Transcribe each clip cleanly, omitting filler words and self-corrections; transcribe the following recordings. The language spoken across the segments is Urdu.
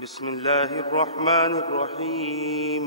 بسم اللہ الرحمن الرحیم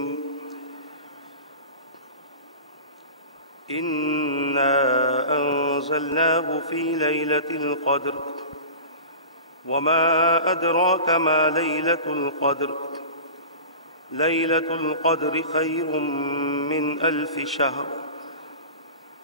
انا انزلناه في ليلة القدر وما ادراك ما ليلة القدر ليلة القدر خير من 1000 شهر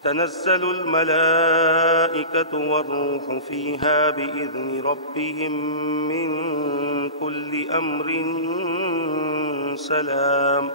تنزل الملائكة والروح فيها بإذن ربهم من كل أمر سلام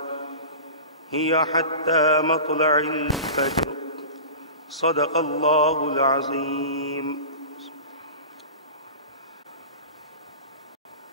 هي حتى مطلع الفجر صدق الله العظيم.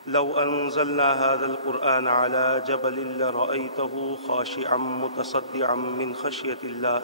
لو أنزلنا هذا القرآن على جبل لرأيته خاشعا متصدعا من خشية الله.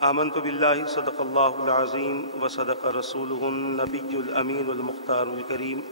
آمنت بالله صدق الله العظيم وصدق رسوله النبي الأمين المختار الكريم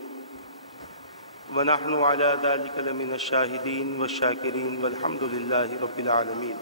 ونحن على ذلك لمن الشاهدين والشاكرين والحمد لله رب العالمين.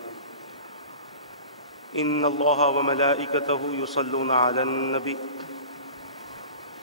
إن الله وملائكته يصلون على النبي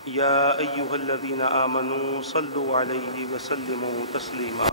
يا أيها الذين آمنوا صلوا عليه وسلموا تسليما.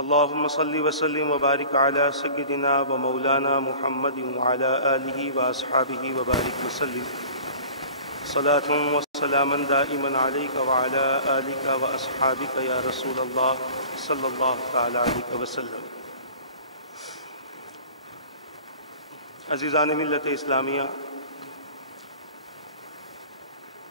اللهم صل وسلم وبارك على سيدنا ومولانا محمد وعلى آله وأصحابه وبارك وسلم صلاة وسلاما دائما عليك وعلى آلك وأصحابك يا رسول الله صلى الله تعالى عليك وسلم. عزیزان ملت اسلامیہ،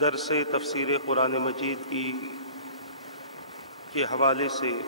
درس تفسیر قرآن مجید کے حوالے سے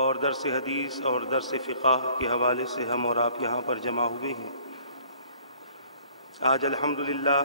اور درس حدیث اور درس فقہ کے حوالے سے ہم اور آپ یہاں پر جمع ہوئے ہیں. آج الحمدللہ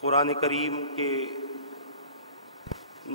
قرآن کریم کے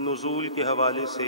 نزول کے حوالے سے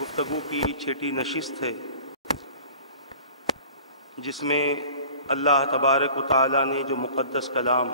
گفتگو کی چھٹی نشست ہے، جس میں اللہ تبارک و تعالیٰ نے جو مقدس کلام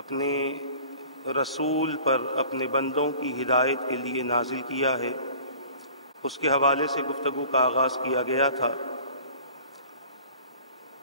اپنے رسول پر اپنے بندوں کی ہدایت کے لیے نازل کیا ہے، اس کے حوالے سے گفتگو کا آغاز کیا گیا تھا.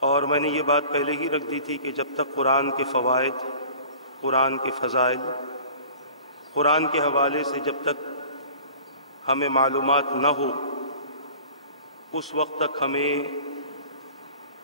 اور میں نے یہ بات پہلے ہی رکھ دی تھی کہ جب تک قرآن کے فوائد، قرآن کے فضائل، قرآن کے حوالے سے جب تک ہمیں معلومات نہ ہو، اس وقت تک ہمیں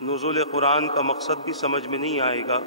نزول قرآن کا مقصد بھی سمجھ میں نہیں آئے گا،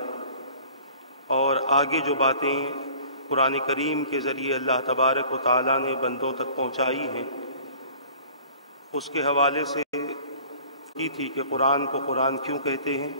اور آگے جو باتیں قرآن کریم کے ذریعے اللہ تبارک و تعالیٰ نے بندوں تک پہنچائی ہیں، اس کے حوالے سے کی تھی کہ قرآن کو قرآن کیوں کہتے ہیں،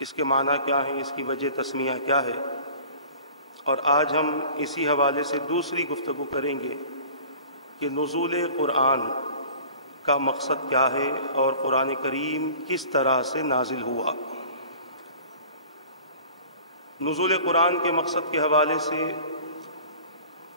اس کے معنی کیا ہیں، اس کی وجہ تسمیہ کیا ہے. اور آج ہم اسی حوالے سے دوسری گفتگو کریں گے کہ نزول قرآن کا مقصد کیا ہے اور قرآن کریم کس طرح سے نازل ہوا. نزول قرآن کے مقصد کے حوالے سے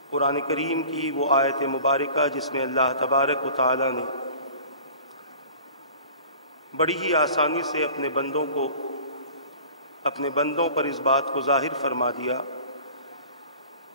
قرآن کریم کی وہ آیت مبارکہ جس میں اللہ تبارک و تعالیٰ نے بڑی ہی آسانی سے اپنے بندوں پر اس بات کو ظاہر فرما دیا.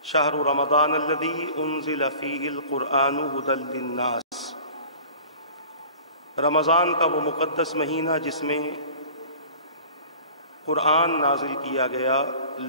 شہر رمضان الذی انزل فیہ القرآن ھدی للناس. رمضان کا وہ مقدس مہینہ جس میں قرآن نازل کیا گیا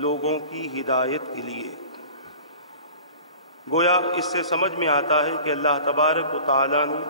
لوگوں کی ہدایت کے لیے. گویا اس سے سمجھ میں آتا ہے کہ اللہ تبارک و تعالیٰ نے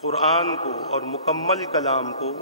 قرآن کو اور مکمل کلام کو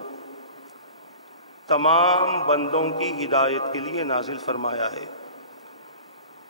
تمام بندوں کی ہدایت کے لیے نازل فرمایا ہے،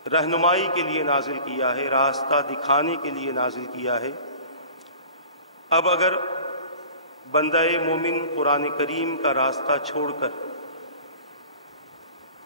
رہنمائی کے لیے نازل کیا ہے، راستہ دکھانے کے لیے نازل کیا ہے. اب اگر بندہ مومن قرآن کریم کا راستہ چھوڑ کر،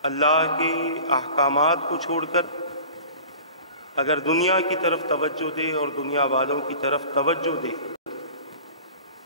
اللہ کے احکامات کو چھوڑ کر اگر دنیا کی طرف توجہ دے اور دنیا والوں کی طرف توجہ دے،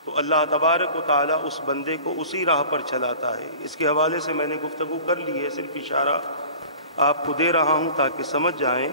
تو اللہ تبارک و تعالیٰ اس بندے کو اسی راہ پر چلاتا ہے. اس کے حوالے سے میں نے گفتگو کر لی ہے، صرف اشارہ آپ کو دے رہا ہوں تاکہ سمجھ جائیں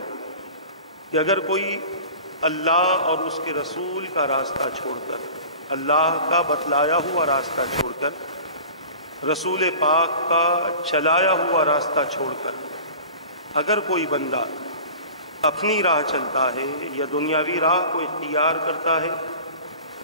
کہ اگر کوئی اللہ اور اس کے رسول کا راستہ چھوڑ کر، اللہ کا بتلایا ہوا راستہ چھوڑ کر، رسول پاک کا چلایا ہوا راستہ چھوڑ کر اگر کوئی بندہ اپنی راہ چلتا ہے یا دنیاوی راہ کو اختیار کرتا ہے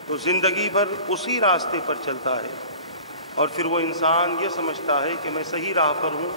تو زندگی بھر اسی راستے پر چلتا ہے، اور پھر وہ انسان یہ سمجھتا ہے کہ میں صحیح راہ پر ہوں،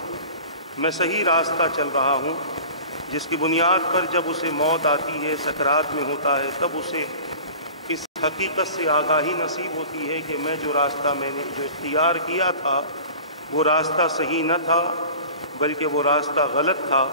میں صحیح راستہ چل رہا ہوں، جس کی بنیاد پر جب اسے موت آتی ہے، سکرات میں ہوتا ہے، تب اسے اس حقیقت سے آگاہی نصیب ہوتی ہے کہ میں جو راستہ میں نے جو اختیار کیا تھا وہ راستہ صحیح نہ تھا، بلکہ وہ راستہ غلط تھا،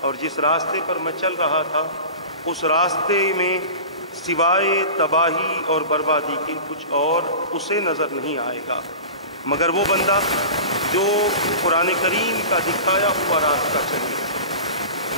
اور جس راستے پر میں چل رہا تھا اس راستے میں سوائے تباہی اور بربادی کے کچھ اور اسے نظر نہیں آئے گا۔ مگر وہ بندہ جو قرآن کریم کا دکھایا ہوا راستہ چلے،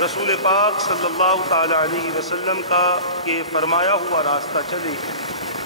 رسول پاک صلی اللہ تعالی علیہ وسلم کا کہ فرمایا ہوا راستہ چلے،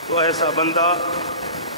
تو ایسا بندہ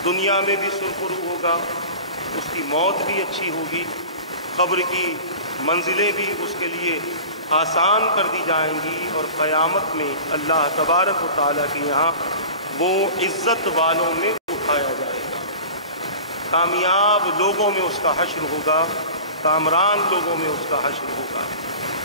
دنیا میں بھی سرخرو ہوگا، اس کی موت بھی اچھی ہوگی، قبر کی منزلیں بھی اس کے لیے آسان کر دی جائیں گی، اور قیامت میں اللہ تبارک و تعالیٰ کے یہاں وہ عزت والوں میں اٹھایا جائے گا، کامیاب لوگوں میں اس کا حشر ہوگا، کامران لوگوں میں اس کا حشر ہوگا۔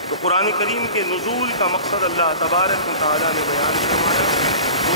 تو قرآن کریم کے نزول کا مقصد اللہ تبارک و تعالیٰ نے بیان فرمایا،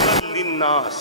ہدی للناس،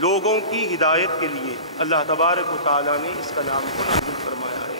لوگوں کی ہدایت کے لیے اللہ تبارک و تعالیٰ نے اس کلام کو نازل فرمایا ہے۔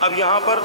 اب یہاں پر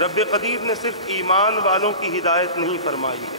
رب قدیر نے صرف ایمان والوں کی ہدایت نہیں فرمائی ہے،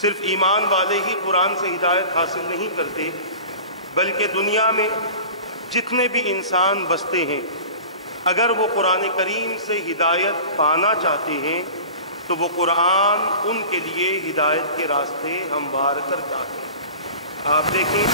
صرف ایمان والے ہی قرآن سے ہدایت حاصل نہیں کرتے، بلکہ دنیا میں جتنے بھی انسان بستے ہیں اگر وہ قرآن کریم سے ہدایت پانا چاہتے ہیں تو وہ قرآن ان کے لیے ہدایت کے راستے ہموار کرتا ہے۔ آپ دیکھیں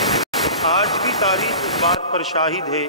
آج بھی تاریخ اس بات پر شاہد ہے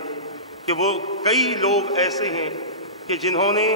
کہ وہ کئی لوگ ایسے ہیں کہ جنہوں نے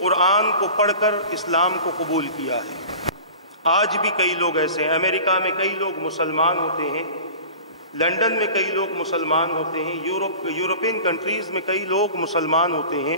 قرآن کو پڑھ کر اسلام کو قبول کیا ہے۔ آج بھی کئی لوگ ایسے ہیں، امریکہ میں کئی لوگ مسلمان ہوتے ہیں، لندن میں کئی لوگ مسلمان ہوتے ہیں، یورپین کنٹریز میں کئی لوگ مسلمان ہوتے ہیں،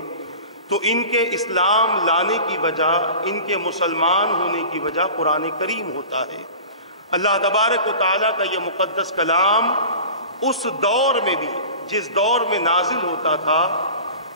تو ان کے اسلام لانے کی وجہ، ان کے مسلمان ہونے کی وجہ قرآن کریم ہوتا ہے۔ اللہ تبارک و تعالیٰ کا یہ مقدس کلام اس دور میں بھی، جس دور میں نازل ہوتا تھا،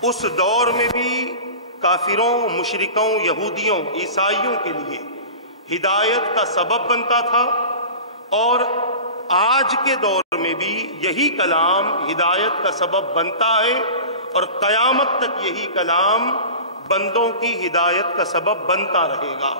اس دور میں بھی کافروں، مشرکوں، یہودیوں، عیسائیوں کے لیے ہدایت کا سبب بنتا تھا، اور آج کے دور میں بھی یہی کلام ہدایت کا سبب بنتا ہے، اور قیامت تک یہی کلام بندوں کی ہدایت کا سبب بنتا رہے گا،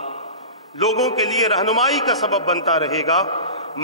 لوگوں کے لیے رہنمائی کا سبب بنتا رہے گا۔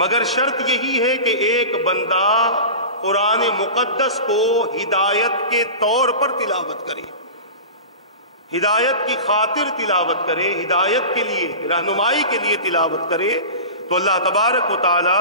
مگر شرط یہی ہے کہ ایک بندہ قرآن مقدس کو ہدایت کے طور پر تلاوت کرے، ہدایت کی خاطر تلاوت کرے، ہدایت کے لیے، رہنمائی کے لیے تلاوت کرے، تو اللہ تبارک و تعالی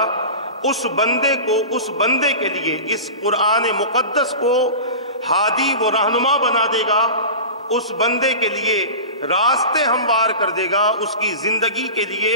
اس بندے کو، اس بندے کے لیے اس قرآن مقدس کو ہادی و رہنما بنا دے گا، اس بندے کے لیے راستے ہموار کر دے گا، اس کی زندگی کے لیے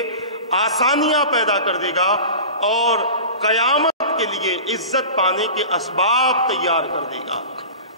آسانیاں پیدا کر دے گا، اور قیامت کے لیے عزت پانے کے اسباب تیار کر دے گا۔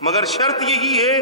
مگر شرط یہی ہے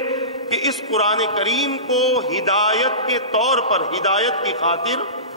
کہ اس قرآن کریم کو ہدایت کے طور پر، ہدایت کی خاطر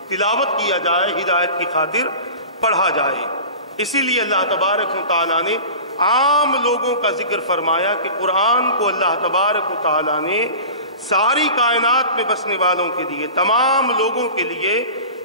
تلاوت کیا جائے، ہدایت کی خاطر پڑھا جائے۔ اسی لیے اللہ تبارک و تعالیٰ نے عام لوگوں کا ذکر فرمایا کہ قرآن کو اللہ تبارک و تعالیٰ نے ساری کائنات میں بسنے والوں کے لیے، تمام لوگوں کے لیے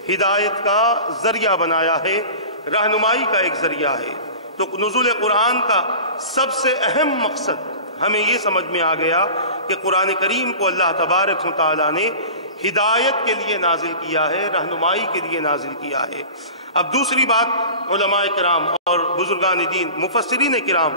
ہدایت کا ذریعہ بنایا ہے، رہنمائی کا ایک ذریعہ ہے۔ تو نزول قرآن کا سب سے اہم مقصد ہمیں یہ سمجھ میں آ گیا کہ قرآن کریم کو اللہ تبارک و تعالیٰ نے ہدایت کے لیے نازل کیا ہے، رہنمائی کے لیے نازل کیا ہے۔ اب دوسری بات، علماء کرام اور بزرگان دین، مفسرین کرام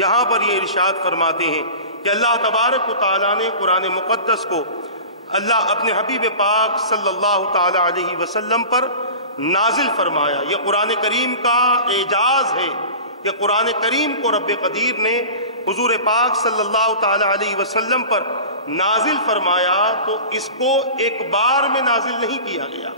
یہاں پر یہ ارشاد فرماتے ہیں کہ اللہ تبارک و تعالیٰ نے قرآن مقدس کو اللہ اپنے حبیب پاک صلی اللہ تعالی علیہ وسلم پر نازل فرمایا۔ یہ قرآن کریم کا اعجاز ہے کہ قرآن کریم کو رب قدیر نے حضور پاک صلی اللہ تعالی علیہ وسلم پر نازل فرمایا، تو اس کو ایک بار میں نازل نہیں کیا گیا،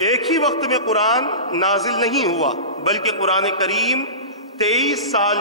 ایک ہی وقت میں قرآن نازل نہیں ہوا، بلکہ قرآن کریم 23 سال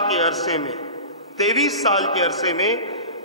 کے عرصے میں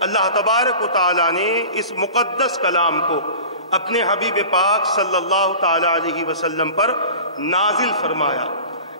اللہ تبارک و تعالیٰ نے اس مقدس کلام کو اپنے حبیب پاک صلی اللہ تعالی علیہ وسلم پر نازل فرمایا۔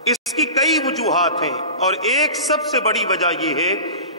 اس کی کئی وجوہات ہیں، اور ایک سب سے بڑی وجہ یہ ہے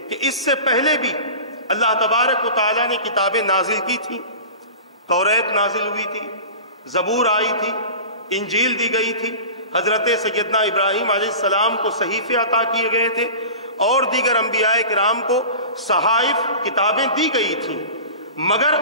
کہ اس سے پہلے بھی اللہ تبارک و تعالیٰ نے کتابیں نازل کی تھیں، توریت نازل ہوئی تھی، زبور آئی تھی، انجیل دی گئی تھی، حضرت سیدنا ابراہیم علیہ السلام کو صحیفے عطا کیے گئے تھے، اور دیگر انبیاء کرام کو صحائف کتابیں دی گئی تھیں، مگر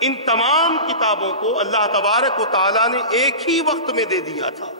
ان تمام کتابوں کو اللہ تبارک و تعالیٰ نے ایک ہی وقت میں دے دیا تھا۔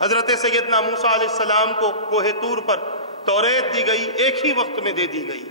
حضرت سیدنا موسیٰ علیہ السلام کو کوہ طور پر توریت دی گئی، ایک ہی وقت میں دے دی گئی۔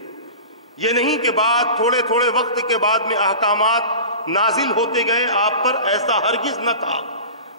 یہ نہیں کہ بعد تھوڑے تھوڑے وقت کے بعد میں احکامات نازل ہوتے گئے آپ پر، ایسا ہرگز نہ تھا،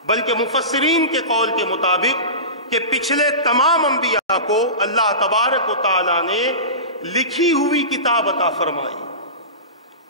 بلکہ مفسرین کے قول کے مطابق کہ پچھلے تمام انبیاء کو اللہ تبارک و تعالیٰ نے لکھی ہوئی کتاب عطا فرمائی۔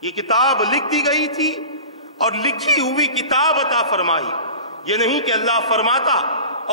یہ کتاب لکھ دی گئی تھی اور لکھی ہوئی کتاب عطا فرمائی۔ یہ نہیں کہ اللہ فرماتا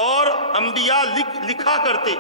اور انبیاء لکھا کرتے،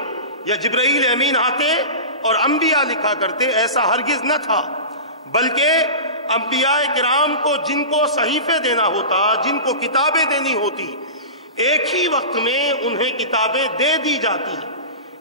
یا جبرائیل امین آتے اور انبیاء لکھا کرتے، ایسا ہرگز نہ تھا، بلکہ انبیاء کرام کو جن کو صحیفے دینا ہوتا، جن کو کتابیں دینی ہوتی، ایک ہی وقت میں انہیں کتابیں دے دی جاتی،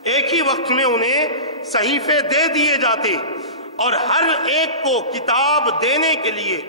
ایک ہی وقت میں انہیں صحیفے دے دیے جاتے، اور ہر ایک کو کتاب دینے کے لیے،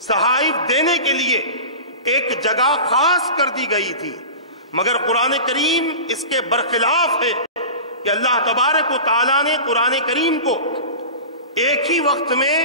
صحائف دینے کے لیے ایک جگہ خاص کر دی گئی تھی۔ مگر قرآن کریم اس کے برخلاف ہے کہ اللہ تبارک و تعالیٰ نے قرآن کریم کو ایک ہی وقت میں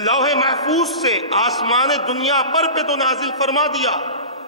لوح محفوظ سے آسمان دنیا پر پہ تو نازل فرما دیا،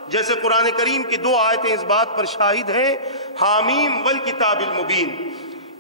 جیسے قرآن کریم کی 2 آیتیں اس بات پر شاہد ہیں، حامیم والکتاب المبین،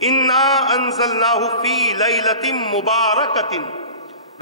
انا انزلناہ فی لیلۃ مبارکۃ۔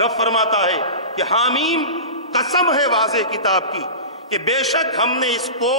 رب فرماتا ہے کہ حامیم، قسم ہے واضح کتاب کی کہ بے شک ہم نے اس کو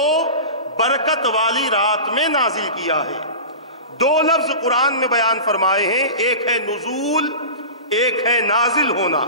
برکت والی رات میں نازل کیا ہے۔ 2 لفظ قرآن میں بیان فرمائے ہیں، ایک ہے نزول، ایک ہے نازل ہونا۔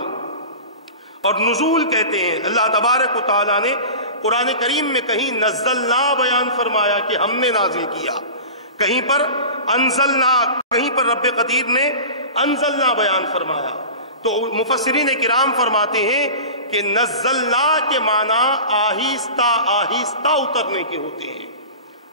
اور نزول کہتے ہیں، اللہ تبارک و تعالیٰ نے قرآن کریم میں کہیں نزلنا بیان فرمایا کہ ہم نے نازل کیا، کہیں پر انزلنا، کہیں پر رب قدیر نے انزلنا بیان فرمایا۔ تو مفسرین کرام فرماتے ہیں کہ نزلنا کے معنی آہستہ آہستہ اترنے کے ہوتے ہیں،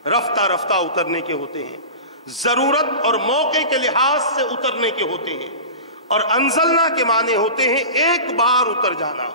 رفتہ رفتہ اترنے کے ہوتے ہیں، ضرورت اور موقع کے لحاظ سے اترنے کے ہوتے ہیں، اور انزلنا کے معنی ہوتے ہیں ایک بار اتر جانا۔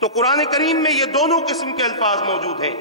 تو قرآن کریم میں یہ دونوں قسم کے الفاظ موجود ہیں۔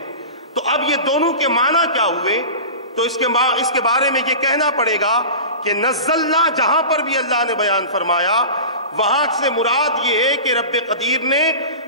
تو اب یہ دونوں کے معنی کیا ہوئے؟ تو اس کے بارے میں یہ کہنا پڑے گا کہ نزلنا جہاں پر بھی اللہ نے بیان فرمایا، وہاں سے مراد یہ ہے کہ رب قدیر نے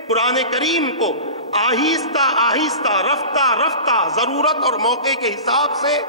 قرآن کریم کو آہستہ آہستہ، رفتہ رفتہ، ضرورت اور موقع کے حساب سے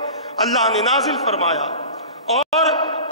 اللہ نے نازل فرمایا، اور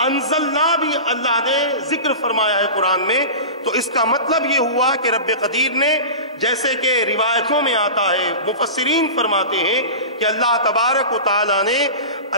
انزلنا بھی اللہ نے ذکر فرمایا ہے قرآن میں۔ تو اس کا مطلب یہ ہوا کہ رب قدیر نے، جیسے کہ روایتوں میں آتا ہے، مفسرین فرماتے ہیں کہ اللہ تبارک و تعالیٰ نے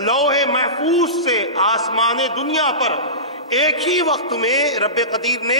لوح محفوظ سے آسمان دنیا پر ایک ہی وقت میں رب قدیر نے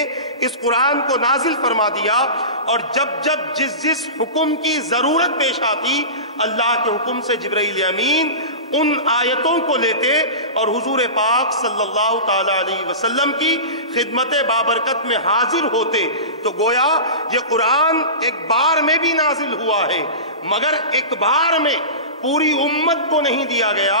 اس قرآن کو نازل فرما دیا، اور جب جب جس حکم کی ضرورت پیش آتی، اللہ کے حکم سے جبرائیل امین ان آیتوں کو لیتے اور حضور پاک صلی اللہ تعالیٰ علیہ وسلم کی خدمت بابرکت میں حاضر ہوتے۔ تو گویا یہ قرآن ایک بار میں بھی نازل ہوا ہے، مگر ایک بار میں پوری امت کو نہیں دیا گیا،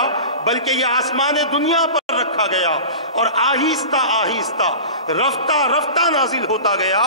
بلکہ یہ آسمان دنیا پر رکھا گیا اور آہستہ آہستہ، رفتہ رفتہ نازل ہوتا گیا۔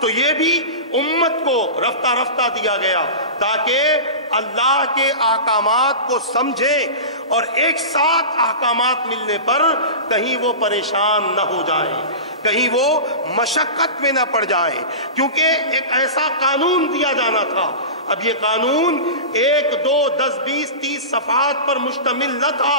تو یہ بھی امت کو رفتہ رفتہ دیا گیا تاکہ اللہ کے احکامات کو سمجھیں، اور ایک ساتھ احکامات ملنے پر کہیں وہ پریشان نہ ہو جائیں، کہیں وہ مشقت میں نہ پڑ جائیں، کیونکہ ایک ایسا قانون دیا جانا تھا۔ اب یہ قانون 1، 2، 10، 20، 30 صفحات پر مشتمل نہ تھا،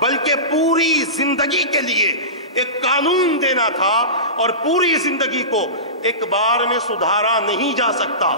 بلکہ پوری زندگی کے لیے ایک قانون دینا تھا، اور پوری زندگی کو ایک بار میں سدھارا نہیں جا سکتا،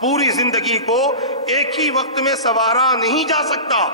پوری زندگی کو ایک ہی وقت میں سنوارا نہیں جا سکتا۔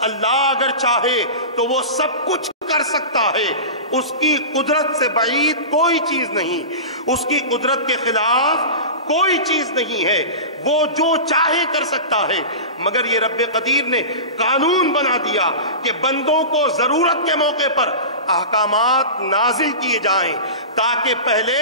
اللہ اگر چاہے تو وہ سب کچھ کر سکتا ہے، اس کی قدرت سے بعید کوئی چیز نہیں، اس کی قدرت کے خلاف کوئی چیز نہیں ہے، وہ جو چاہے کر سکتا ہے۔ مگر یہ رب قدیر نے قانون بنا دیا کہ بندوں کو ضرورت کے موقع پر احکامات نازل کیے جائیں، تاکہ پہلے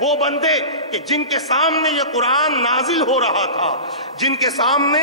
وہ بندے کہ جن کے سامنے یہ قرآن نازل ہو رہا تھا، جن کے سامنے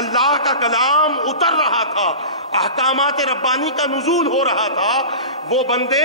اللہ کا کلام اتر رہا تھا، احکامات ربانی کا نزول ہو رہا تھا، وہ بندے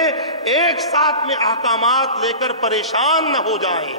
ایک ساتھ میں احکامات لے کر پریشان نہ ہو جائیں،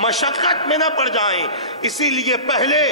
مشقت میں نہ پڑ جائیں، اسی لیے پہلے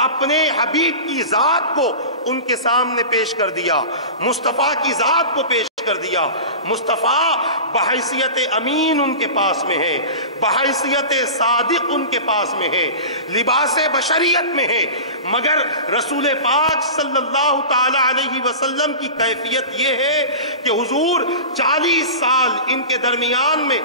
اپنے حبیب کی ذات کو ان کے سامنے پیش کر دیا، مصطفیٰ کی ذات کو پیش کر دیا۔ مصطفیٰ بحیثیت امین ان کے پاس میں ہے، بحیثیت صادق ان کے پاس میں ہے، لباس بشریت میں ہے، مگر رسول پاک صلی اللہ تعالی علیہ وسلم کی کیفیت یہ ہے کہ حضور 40 سال ان کے درمیان میں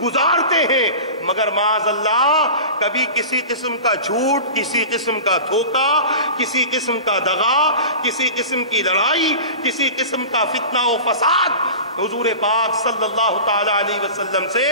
گزارتے ہیں، مگر معاذ اللہ کبھی کسی قسم کا جھوٹ، کسی قسم کا دھوکہ، کسی قسم کا دغا، کسی قسم کی لڑائی، کسی قسم کا فتنہ و فساد حضور پاک صلی اللہ تعالی علیہ وسلم سے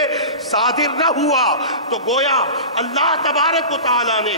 صادر نہ ہوا۔ تو گویا اللہ تبارک و تعالی نے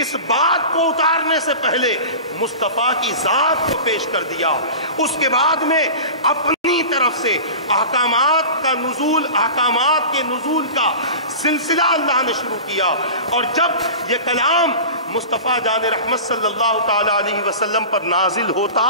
اس بات کو اتارنے سے پہلے مصطفیٰ کی ذات کو پیش کر دیا، اس کے بعد میں اپنی طرف سے احکامات کا نزول، احکامات کے نزول کا سلسلہ اللہ نے شروع کیا۔ اور جب یہ کلام مصطفیٰ جان رحمت صلی اللہ تعالی علیہ وسلم پر نازل ہوتا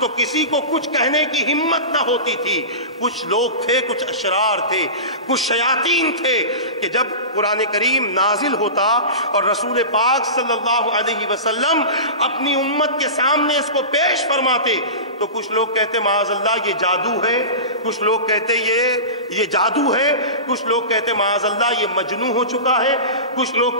تو کسی کو کچھ کہنے کی ہمت نہ ہوتی تھی۔ کچھ لوگ تھے، کچھ اشرار تھے، کچھ شیاطین تھے کہ جب قرآن کریم نازل ہوتا اور رسول پاک صلی اللہ علیہ وسلم اپنی امت کے سامنے اس کو پیش فرماتے تو کچھ لوگ کہتے معاذ اللہ یہ جادو ہے، کچھ لوگ کہتے یہ جادو ہے، کچھ لوگ کہتے معاذ اللہ یہ مجنون ہو چکا ہے، کچھ لوگ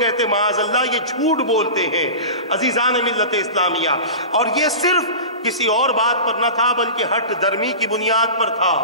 کہتے معاذ اللہ یہ جھوٹ بولتے ہیں۔ عزیزان ملت اسلامیہ، اور یہ صرف کسی اور بات پر نہ تھا بلکہ ہٹ درمی کی بنیاد پر تھا،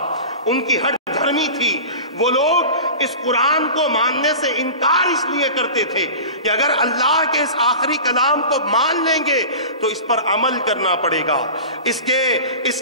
ان کی ہٹ دھرمی تھی۔ وہ لوگ اس قرآن کو ماننے سے انکار اس لیے کرتے تھے کہ اگر اللہ کے اس آخری کلام کو مان لیں گے تو اس پر عمل کرنا پڑے گا، اس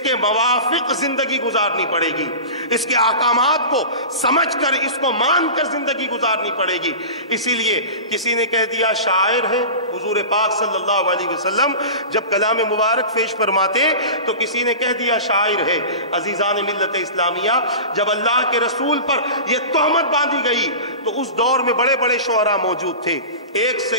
کے موافق زندگی گزارنی پڑے گی، اس کے احکامات کو سمجھ کر اس کو مان کر زندگی گزارنی پڑے گی۔ اسی لیے کسی نے کہہ دیا شاعر ہے، حضور پاک صلی اللہ علیہ وسلم جب کلام مبارک پیش فرماتے تو کسی نے کہہ دیا شاعر ہے۔ عزیزان ملت اسلامیہ، جب اللہ کے رسول پر یہ تہمت باندھی گئی تو اس دور میں بڑے بڑے شعراء موجود تھے، ایک سے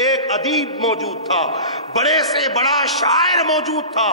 ایک ادیب موجود تھا، بڑے سے بڑا شاعر موجود تھا،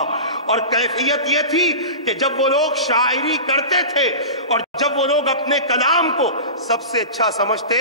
اور کیفیت یہ تھی کہ جب وہ لوگ شاعری کرتے تھے اور جب وہ لوگ اپنے کلام کو سب سے اچھا سمجھتے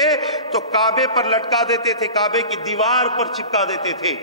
تو کعبے پر لٹکا دیتے تھے، کعبے کی دیوار پر چپکا دیتے تھے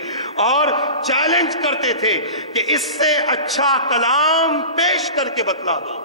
اور چیلنج کرتے تھے کہ اس سے اچھا کلام پیش کر کے بتلا دو،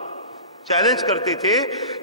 چیلنج کرتے تھے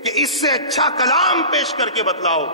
کہ اس سے اچھا کلام پیش کر کے بتلاؤ،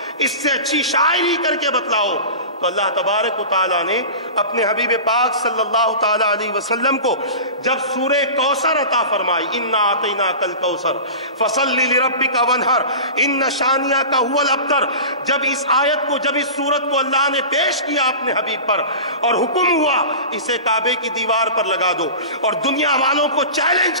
اس سے اچھی شاعری کر کے بتلاؤ۔ تو اللہ تبارک و تعالیٰ نے اپنے حبیب پاک صلی اللہ تعالیٰ علیہ وسلم کو جب سورہ کوثر عطا فرمائی، اِنَّا أَعْطَيْنَاكَ الْكَوْثَرَ فَصَلِّ لِرَبِّكَ وَانْحَرْ إِنَّ شَانِئَكَ هُوَ الْأَبْتَرُ، جب اس آیت کو، جب اس سورت کو اللہ نے پیش کیا اپنے حبیب پر اور حکم ہوا اسے کعبے کی دیوار پر لگا دو اور دنیا والوں کو چیلنج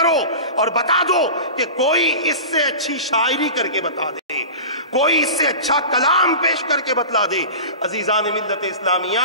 کرو اور بتا دو کہ کوئی اس سے اچھی شاعری کر کے بتا دے، کوئی اس سے اچھا کلام پیش کر کے بتلا دے۔ عزیزان ملت اسلامیہ،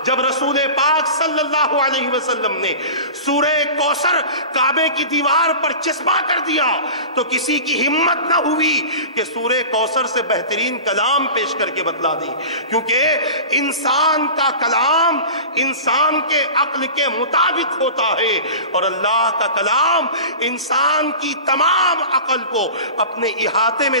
جب رسول پاک صلی اللہ علیہ وسلم نے سورہ کوثر کعبے کی دیوار پر چسپاں کر دیا تو کسی کی ہمت نہ ہوئی کہ سورہ کوثر سے بہترین کلام پیش کر کے بتلا دے، کیونکہ انسان کا کلام انسان کے عقل کے مطابق ہوتا ہے اور اللہ کا کلام انسان کی تمام عقل کو اپنے احاطے میں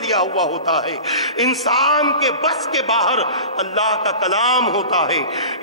لیا ہوا ہوتا ہے۔ انسان کے بس کے باہر اللہ کا کلام ہوتا ہے،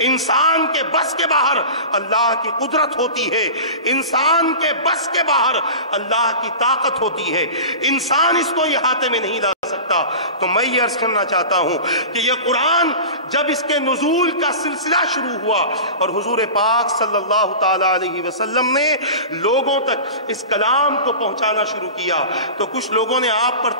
انسان کے بس کے باہر اللہ کی قدرت ہوتی ہے، انسان کے بس کے باہر اللہ کی طاقت ہوتی ہے، انسان اس کو احاطے میں نہیں لا سکتا۔ تو میں یہ عرض کرنا چاہتا ہوں کہ یہ قرآن جب اس کے نزول کا سلسلہ شروع ہوا اور حضور پاک صلی اللہ تعالی علیہ وسلم نے لوگوں تک اس کلام کو پہنچانا شروع کیا تو کچھ لوگوں نے آپ پر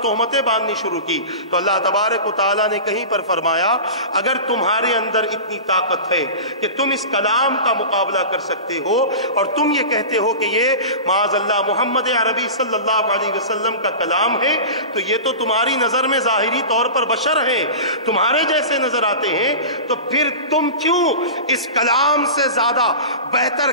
تہمتیں باندھنی شروع کی۔ تو اللہ تبارک و تعالیٰ نے کہیں پر فرمایا اگر تمہارے اندر اتنی طاقت ہے کہ تم اس کلام کا مقابلہ کر سکتے ہو اور تم یہ کہتے ہو کہ یہ معاذ اللہ محمد عربی صلی اللہ علیہ وسلم کا کلام ہے تو یہ تو تمہاری نظر نظر میں ظاہری طور پر بشر ہیں، تمہارے جیسے نظر آتے ہیں، تو پھر تم کیوں اس کلام سے زیادہ بہتر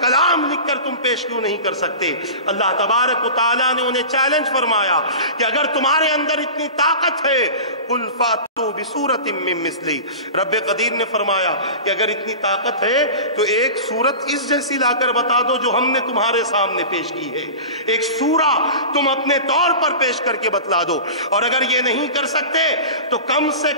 کلام لکھ کر تم پیش کیوں نہیں کر سکتے؟ اللہ تبارک و تعالیٰ نے انہیں چیلنج فرمایا کہ اگر تمہارے اندر اتنی طاقت ہے قُلْ فَأْتُوا بِسُورَةٍ مِّن مِّثْلِهِ، رب قدیر نے فرمایا کہ اگر اتنی طاقت ہے تو ایک سورت اس جیسی لا کر بتا دو جو ہم نے تمہارے سامنے پیش کی ہے، ایک سورہ تم اپنے طور پر پیش کر کے بتلا دو، اور اگر یہ نہیں کر سکتے تو کم سے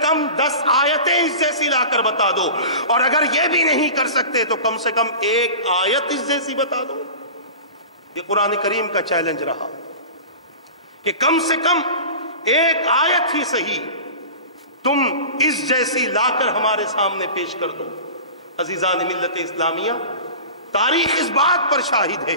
کم 10 آیتیں اس جیسی لا کر بتا دو، اور اگر یہ بھی نہیں کر سکتے تو کم سے کم ایک آیت اس جیسی بتا دو۔ یہ قرآن کریم کا چیلنج رہا کہ کم سے کم ایک آیت ہی صحیح تم اس جیسی لا کر ہمارے سامنے پیش کر دو۔ عزیزان ملت اسلامیہ، تاریخ اس بات پر شاہد ہے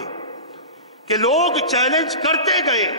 کہ لوگ چیلنج کرتے گئے،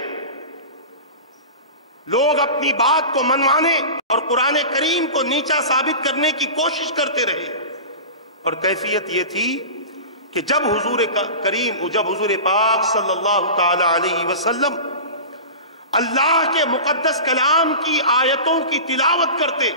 لوگ اپنی بات کو منوانے اور قرآن کریم کو نیچا ثابت کرنے کی کوشش کرتے رہے، اور کیفیت یہ تھی کہ جب حضور پاک صلی اللہ تعالی علیہ وسلم اللہ کے مقدس کلام کی آیتوں کی تلاوت کرتے،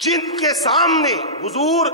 جن کے سامنے حضور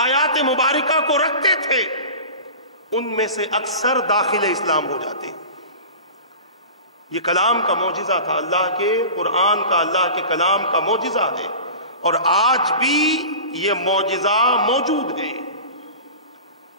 آیات مبارکہ کو رکھتے تھے، ان میں سے اکثر داخل اسلام ہو جاتے۔ یہ کلام کا معجزہ تھا، اللہ کے قرآن کا، اللہ کے کلام کا معجزہ ہے، اور آج بھی یہ معجزہ موجود ہے۔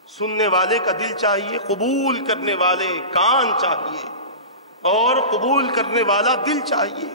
سننے والے کا دل چاہیے، قبول کرنے والے کان چاہیے، اور قبول کرنے والا دل چاہیے۔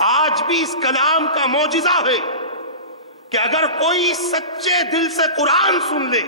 آج بھی اس کلام کا معجزہ ہے کہ اگر کوئی سچے دل سے قرآن سن لے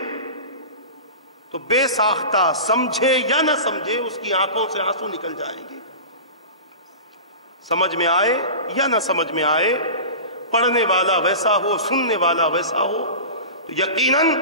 تو بے ساختہ سمجھے یا نہ سمجھے اس کی آنکھوں سے آنسو نکل جائیں گے۔ سمجھ میں آئے یا نہ سمجھ میں آئے، پڑھنے والا ویسا ہو، سننے والا ویسا ہو، تو یقیناً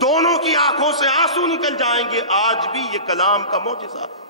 دونوں کی آنکھوں سے آنسو نکل جائیں گے۔ آج بھی یہ کلام کا معجزہ ہے۔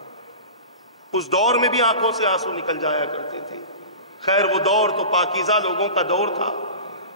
اس دور میں بھی آنکھوں سے آنسو نکل جایا کرتے تھے۔ خیر وہ دور تو پاکیزہ لوگوں کا دور تھا،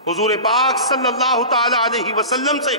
حضور پاک صلی اللہ تعالی علیہ وسلم سے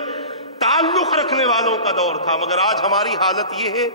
تعلق رکھنے والوں کا دور تھا، مگر آج ہماری حالت یہ ہے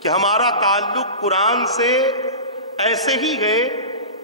کہ ہمارا تعلق قرآن سے ایسے ہی ہے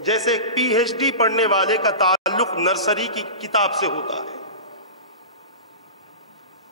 جیسے ایک پی ایچ ڈی پڑھنے والے کا تعلق نرسری کی کتاب سے ہوتا ہے۔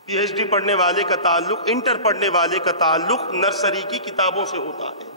پی ایچ ڈی پڑھنے والے کا تعلق، انٹر پڑھنے والے کا تعلق نرسری کی کتابوں سے ہوتا ہے۔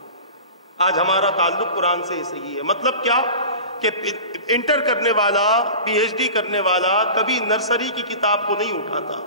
آج ہمارا تعلق قرآن سے ایسے ہی ہے۔ مطلب کیا کہ انٹر کرنے والا، پی ایچ ڈی کرنے والا کبھی نرسری کی کتاب کو نہیں اٹھاتا ہے،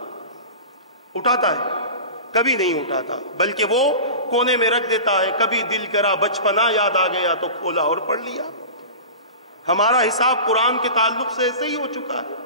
کبھی نہیں اٹھاتا، بلکہ وہ کونے میں رکھ دیتا ہے۔ کبھی دل کرا بچپنا یاد آ گیا تو کھولا اور پڑھ لیا۔ ہمارا حساب قرآن کے تعلق سے ایسے ہی ہو چکا ہے۔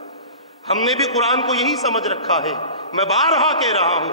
ہم نے بھی قرآن کو یہی سمجھ رکھا ہے۔ میں بارہا کہہ رہا ہوں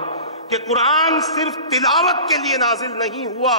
کہ قرآن صرف تلاوت کے لیے نازل نہیں ہوا،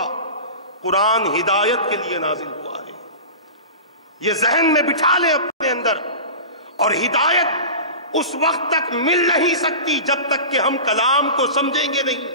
قرآن ہدایت کے لیے نازل ہوا ہے۔ یہ ذہن میں بٹھا لیں اپنے اندر، اور ہدایت اس وقت تک مل نہیں سکتی جب تک کہ ہم کلام کو سمجھیں گے نہیں،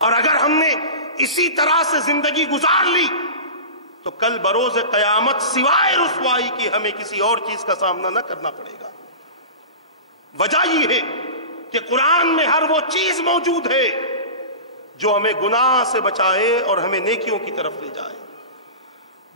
اور اگر ہم نے اسی طرح سے زندگی گزار لی تو کل بروز قیامت سوائے رسوائی کی ہمیں کسی اور چیز کا سامنا نہ کرنا پڑے گا۔ وجہ یہ ہے کہ قرآن میں ہر وہ چیز موجود ہے جو ہمیں گناہ سے بچائے اور ہمیں نیکیوں کی طرف لے جائے،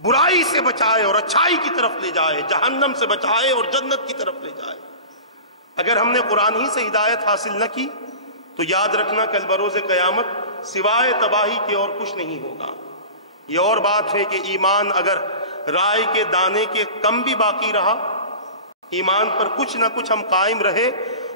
برائی سے بچائے اور اچھائی کی طرف لے جائے، جہنم سے بچائے اور جنت کی طرف لے جائے۔ اگر ہم نے قرآن ہی سے ہدایت حاصل نہ کی تو یاد رکھنا کل بروز قیامت سوائے تباہی کے اور کچھ نہیں ہوگا۔ یہ اور بات ہے کہ ایمان اگر رائے کے دانے کے کم بھی باقی رہا، ایمان پر کچھ نہ کچھ ہم قائم رہے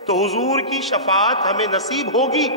تو حضور کی شفاعت ہمیں نصیب ہوگی،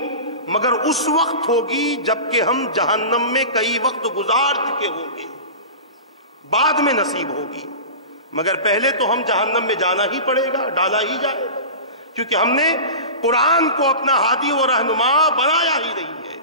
مگر اس وقت ہوگی جبکہ ہم جہنم میں کئی وقت گزار چکے ہوں گے، بعد میں نصیب ہوگی۔ مگر پہلے تو ہم جہنم میں جانا ہی پڑے گا، ڈالا ہی جائے گا، کیونکہ ہم نے قرآن کو اپنا ہادی و رہنما بنایا ہی نہیں ہے۔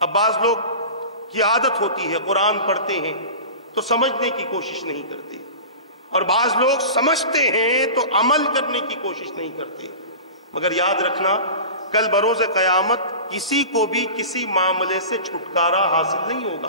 اب بعض لوگ کی عادت ہوتی ہے قرآن پڑھتے ہیں تو سمجھنے کی کوشش نہیں کرتے، اور بعض لوگ سمجھتے ہیں تو عمل کرنے کی کوشش نہیں کرتے۔ مگر یاد رکھنا کل بروز قیامت کسی کو بھی کسی معاملے سے چھٹکارا حاصل نہیں ہوگا۔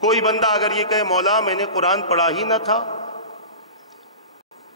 کوئی بندہ اگر یہ کہے مولا میں نے قرآن پڑھا ہی نہ تھا،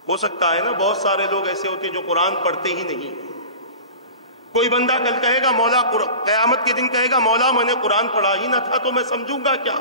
ہو سکتا ہے نا، بہت سارے لوگ ایسے ہوتے ہیں جو قرآن پڑھتے ہی نہیں۔ کوئی بندہ کل کہے گا مولا، قیامت کے دن کہے گا مولا میں نے قرآن پڑھا ہی نہ تھا تو میں سمجھوں گا کیا؟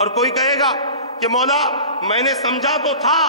اور کوئی کہے گا کہ مولا میں نے سمجھا تو تھا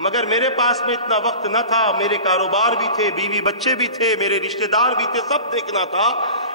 مگر میرے پاس میں اتنا وقت نہ تھا، میرے کاروبار بھی تھے، بیوی بچے بھی تھے، میرے رشتہ دار بھی تھے، سب دیکھنا تھا،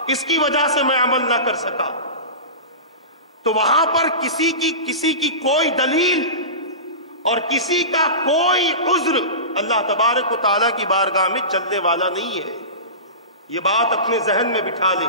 اس کی وجہ سے میں عمل نہ کر سکا۔ تو وہاں پر کسی کی کوئی دلیل اور کسی کا کوئی عذر اللہ تبارک و تعالیٰ کی بارگاہ میں چلنے والا نہیں ہے۔ یہ بات اپنے ذہن میں بٹھا لے،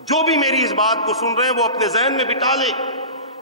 جو بھی میری اس بات کو سن رہے ہیں وہ اپنے ذہن میں بٹھا لے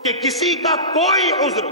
کہ کسی کا کوئی عذر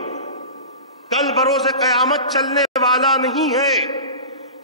کل بروز قیامت چلنے والا نہیں ہے،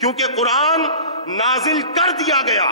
کیونکہ قرآن نازل کر دیا گیا۔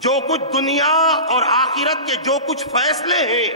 جو کچھ دنیا اور آخرت کے جو کچھ فیصلے ہیں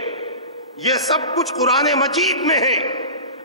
یہ سب کچھ قرآن مجید میں ہے۔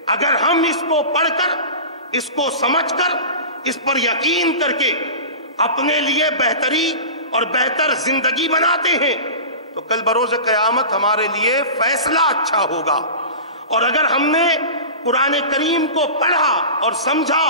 اگر ہم اس کو پڑھ کر، اس کو سمجھ کر، اس پر یقین کر کے اپنے لیے بہتری اور بہتر زندگی بناتے ہیں تو کل بروز قیامت ہمارے لیے فیصلہ اچھا ہوگا۔ اور اگر ہم نے قرآن کریم کو پڑھا اور سمجھا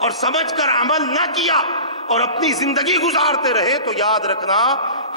اور سمجھ کر عمل نہ کیا اور اپنی زندگی گزارتے رہے تو یاد رکھنا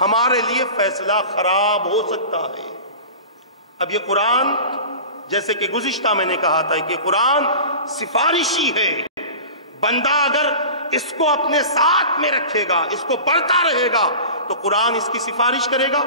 ہمارے لیے فیصلہ خراب ہو سکتا ہے۔ اب یہ قرآن، جیسے کہ گزشتہ میں نے کہا تھا کہ قرآن سفارشی ہے۔ بندہ اگر اس کو اپنے ساتھ میں رکھے گا، اس کو پڑھتا رہے گا تو قرآن اس کی سفارش کرے گا،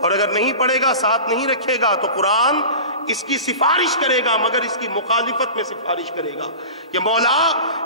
اور اگر نہیں پڑھے گا، ساتھ نہیں رکھے گا تو قرآن اس کی سفارش کرے گا مگر اس کی مخالفت میں سفارش کرے گا کہ مولا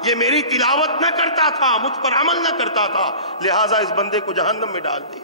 یہ میری تلاوت نہ کرتا تھا، مجھ پر عمل نہ کرتا تھا، لہٰذا اس بندے کو جہنم میں ڈال دے۔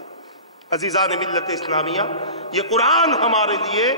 عزیزان ملت اسلامیہ، یہ قرآن ہمارے لیے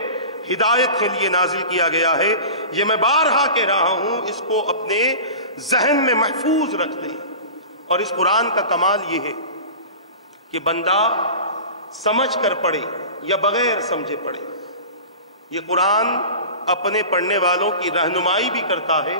ہدایت کے لیے نازل کیا گیا ہے۔ یہ میں بارہا کہہ رہا ہوں، اس کو اپنے ذہن میں محفوظ رکھ لیں۔ اور اس قرآن کا کمال یہ ہے کہ بندہ سمجھ کر پڑھے یا بغیر سمجھے پڑھے، یہ قرآن اپنے پڑھنے والوں کی رہنمائی بھی کرتا ہے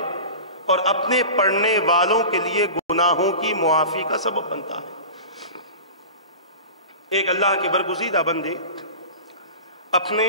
اور اپنے پڑھنے والوں کے لیے گناہوں کی معافی کا سبب بنتا ہے۔ ایک اللہ کے برگزیدہ بندے اپنے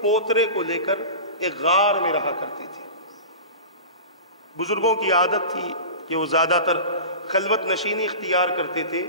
پوترے کو لے کر ایک غار میں رہا کرتے تھے۔ بزرگوں کی عادت تھی کہ وہ زیادہ تر خلوت نشینی اختیار کرتے تھے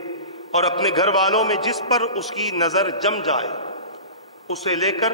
اور اپنے گھر والوں میں جس پر اس کی نظر جم جائے اسے لے کر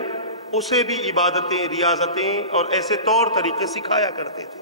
اسے بھی عبادتیں، ریاضتیں اور ایسے طور طریقے سکھایا کرتے تھے۔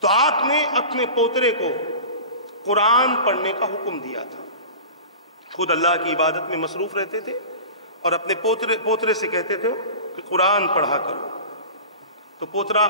تو آپ نے اپنے پوترے کو قرآن پڑھنے کا حکم دیا تھا۔ خود اللہ کی عبادت میں مصروف رہتے تھے اور اپنے پوترے سے کہتے تھے کہ قرآن پڑھا کرو۔ تو پوترا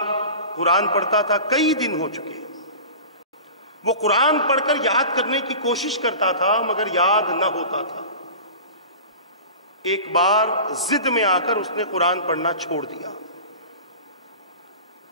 قرآن پڑھتا تھا، کئی دن ہو چکے، وہ قرآن پڑھ کر یاد کرنے کی کوشش کرتا تھا مگر یاد نہ ہوتا تھا۔ ایک بار ضد میں آ کر اس نے قرآن پڑھنا چھوڑ دیا۔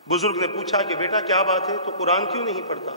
بزرگ نے پوچھا کہ بیٹا کیا بات ہے، تو قرآن کیوں نہیں پڑھتا؟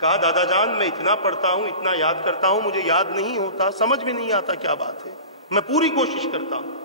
کہا دادا جان میں اتنا پڑھتا ہوں، اتنا یاد کرتا ہوں، مجھے یاد نہیں ہوتا، سمجھ میں نہیں آتا کیا بات ہے، میں پوری کوشش کرتا ہوں۔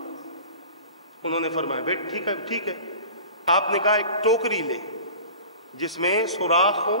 انہوں نے فرمایا بیٹا ٹھیک ہے ٹھیک ہے۔ آپ نے کہا ایک ٹوکری لے جس میں سوراخ ہو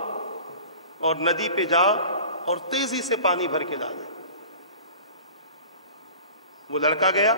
اور ندی پہ جا اور تیزی سے پانی بھر کے لا دے۔ وہ لڑکا گیا،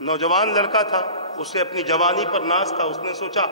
نوجوان لڑکا تھا، اسے اپنی جوانی پر ناز تھا، اس نے سوچا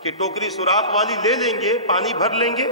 کہ ٹوکری سوراخ والی لے لیں گے، پانی بھر لیں گے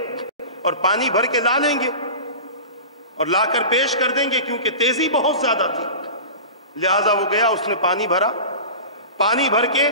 اور پانی بھر کے لا لیں گے اور لا کر پیش کر دیں گے، کیونکہ تیزی بہت زیادہ تھی۔ لہٰذا وہ گیا، اس نے پانی بھرا، پانی بھر کے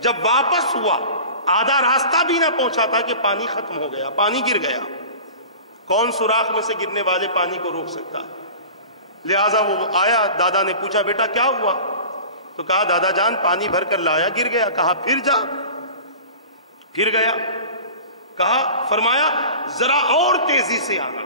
جب واپس ہوا آدھا راستہ بھی نہ پہنچا تھا کہ پانی ختم ہو گیا، پانی گر گیا۔ کون سوراخ میں سے گرنے والے پانی کو روک سکتا ہے؟ لہٰذا وہ آیا، دادا نے پوچھا بیٹا کیا ہوا؟ تو کہا دادا جان پانی بھر کر لایا، گر گیا۔ کہا پھر جا، پھر گیا، کہا فرمایا ذرا اور تیزی سے آنا۔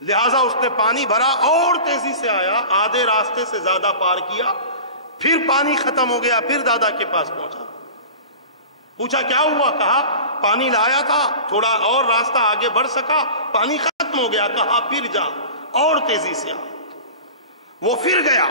لہٰذا اس نے پانی بھرا اور تیزی سے آیا، آدھے راستے سے زیادہ پار کیا، پھر پانی ختم ہو گیا، پھر دادا کے پاس پہنچا، پوچھا کیا ہوا؟ کہا پانی لایا تھا، تھوڑا اور راستہ آگے بڑھ سکا، پانی ختم ہو گیا۔ کہا پھر جا اور تیزی سے آ۔ وہ پھر گیا،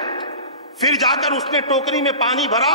پھر جا کر اس نے ٹوکری میں پانی بھرا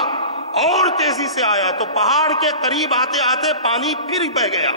اور تیزی سے آیا تو پہاڑ کے قریب آتے آتے پانی پھر بہہ گیا۔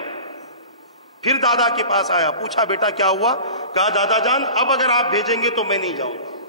پھر دادا کے پاس آیا، پوچھا بیٹا کیا ہوا؟ کہا دادا جان اب اگر آپ بھیجیں گے تو میں نہیں جاؤں گا،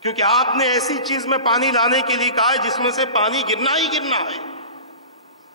کیونکہ آپ نے ایسی چیز میں پانی لانے کے لیے کہا ہے جس میں سے پانی گرنا ہی گرنا ہے،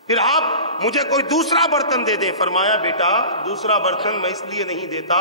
پھر آپ مجھے کوئی دوسرا برتن دے دیں۔ فرمایا بیٹا دوسرا برتن میں اس لیے نہیں دیتا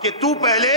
کہ تو پہلے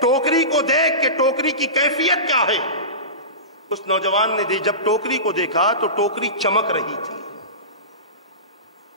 ٹوکری کو دیکھ کہ ٹوکری کی کیفیت کیا ہے، اس نوجوان نے جب ٹوکری کو دیکھا تو ٹوکری چمک رہی تھی،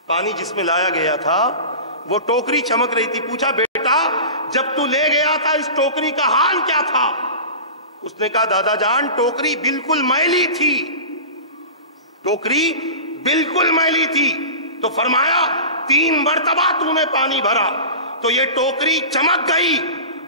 پانی جس میں لایا گیا تھا وہ ٹوکری چمک رہی تھی۔ پوچھا بیٹا جب تو لے گیا تھا اس ٹوکری کا حال کیا تھا؟ اس نے کہا دادا جان ٹوکری بالکل میلی تھی، ٹوکری بالکل میلی تھی۔ تو فرمایا 3 مرتبہ تو نے پانی بھرا تو یہ ٹوکری چمک گئی،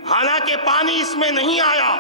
حالانکہ پانی اس میں نہیں آیا۔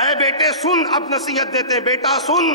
اے بیٹے سن، اب نصیحت دیتے ہیں، بیٹا سن،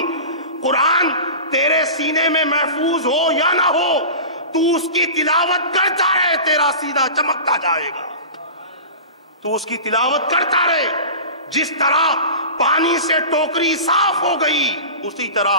قرآن تیرے سینے میں محفوظ ہو یا نہ ہو، تو اس کی تلاوت کرتا رہے، تیرا سینہ چمکتا جائے گا۔ تو اس کی تلاوت کرتا رہے، جس طرح پانی سے ٹوکری صاف ہو گئی اسی طرح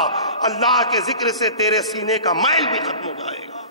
اللہ کے ذکر سے تیرے سینے کا میل بھی ختم ہو جائے گا۔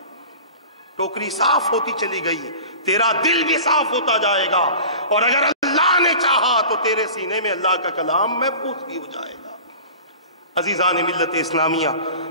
ٹوکری صاف ہوتی چلی گئی، تیرا دل بھی صاف ہوتا جائے گا، اور اگر اللہ نے چاہا تو تیرے سینے میں اللہ کا کلام محفوظ بھی ہو جائے گا۔ عزیزان ملت اسلامیہ،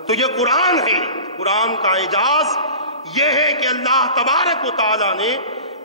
تو یہ قرآن ہے، قرآن کا اعجاز یہ ہے کہ اللہ تبارک و تعالیٰ نے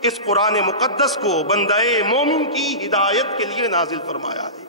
اس قرآن مقدس کو بندہ مومن کی ہدایت کے لیے نازل فرمایا ہے۔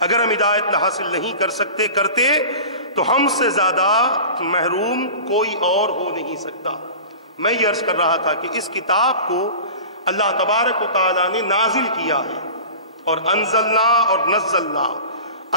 اگر ہم ہدایت حاصل نہیں کر سکتے کرتے تو ہم سے زیادہ محروم کوئی اور ہو نہیں سکتا۔ میں یہ عرض کر رہا تھا کہ اس کتاب کو اللہ تبارک و تعالیٰ نے نازل کیا ہے، اور انزلنا اور نزلنا،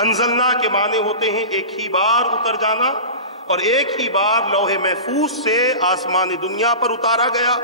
انزلنا کے معنی ہوتے ہیں ایک ہی بار اتر جانا، اور ایک ہی بار لوح محفوظ سے آسمان دنیا پر اتارا گیا،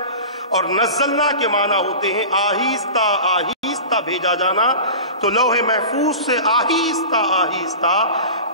اور نزلنا کے معنی ہوتے ہیں آہستہ آہستہ بھیجا جانا۔ تو لوح محفوظ سے آہستہ آہستہ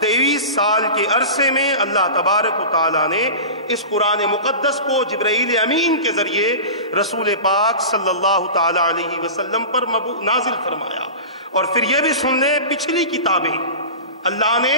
23 سال کے عرصے میں اللہ تبارک و تعالیٰ نے اس قرآن مقدس کو جبرائیل امین کے ذریعے رسول پاک صلی اللہ تعالیٰ علیہ وسلم پر نازل فرمایا۔ اور پھر یہ بھی سن لیں، پچھلی کتابیں اللہ نے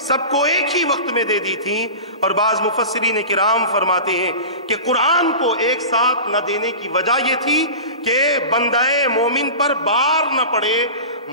سب کو ایک ہی وقت میں دے دی تھیں، اور بعض مفسرین کرام فرماتے ہیں کہ قرآن کو ایک ساتھ نہ دینے کی وجہ یہ تھی کہ بندہ مومن پر بار نہ پڑے،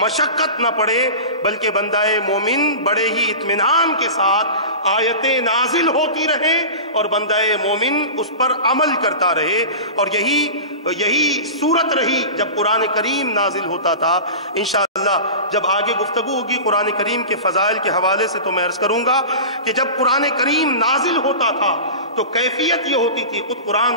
مشقت نہ پڑے، بلکہ بندہ مومن بڑے ہی اطمینان کے ساتھ آیتیں نازل ہوتی رہے اور بندہ مومن اس پر عمل کرتا رہے۔ اور یہی صورت رہی جب قرآن کریم نازل ہوتا تھا۔ انشاءاللہ جب آگے گفتگو ہوگی قرآن کریم کے فضائل کے حوالے سے تو میں عرض کروں گا کہ جب قرآن کریم نازل ہوتا تھا تو کیفیت یہ ہوتی تھی، خود قرآن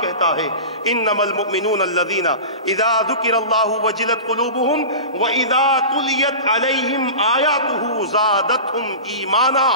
کہتا ہے انما المؤمنون الذین اذا ذکر اللہ وجلت قلوبہم واذا تلیت علیہم آیاتہ زادتہم ایمانا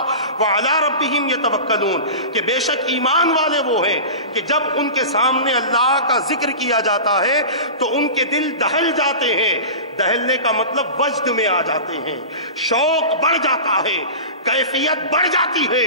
وعلی ربہم یتوکلون، کہ بے شک ایمان والے وہ ہیں کہ جب ان کے سامنے اللہ کا ذکر کیا جاتا ہے تو ان کے دل دہل جاتے ہیں۔ دہلنے کا مطلب وجد میں آ جاتے ہیں، شوق بڑھ جاتا ہے، کیفیت بڑھ جاتی ہے،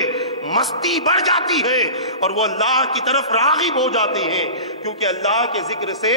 مستی بڑھ جاتی ہے، اور وہ اللہ کی طرف راغب ہو جاتے ہیں، کیونکہ اللہ کے ذکر سے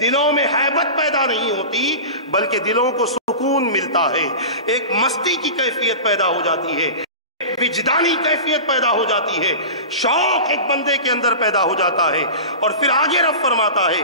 دلوں میں ہیبت پیدا نہیں ہوتی بلکہ دلوں کو سکون ملتا ہے، ایک مستی کی کیفیت پیدا ہو جاتی ہے، وجدانی کیفیت پیدا ہو جاتی ہے، شوق ایک بندے کے اندر پیدا ہو جاتا ہے۔ اور پھر آگے رب فرماتا ہے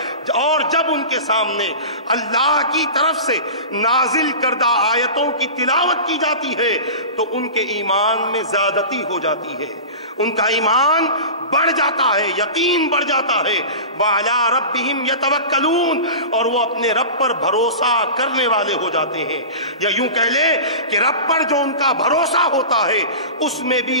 اور جب ان کے سامنے اللہ کی طرف سے نازل کردہ آیتوں کی تلاوت کی جاتی ہے تو ان کے ایمان میں زیادتی ہو جاتی ہے، ان کا ایمان بڑھ جاتا ہے، یقین بڑھ جاتا ہے، وَعَلَىٰ رَبِّهِمْ يَتَوَكَّلُونَ، اور وہ اپنے رب پر بھروسہ کرنے والے ہو جاتے ہیں، یا یوں کہہ لیں کہ رب پر جو ان کا بھروسہ ہوتا ہے اس میں بھی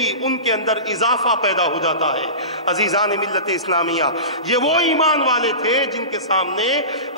ان کے اندر اضافہ پیدا ہو جاتا ہے۔ عزیزان ملت اسلامیہ، یہ وہ ایمان والے تھے جن کے سامنے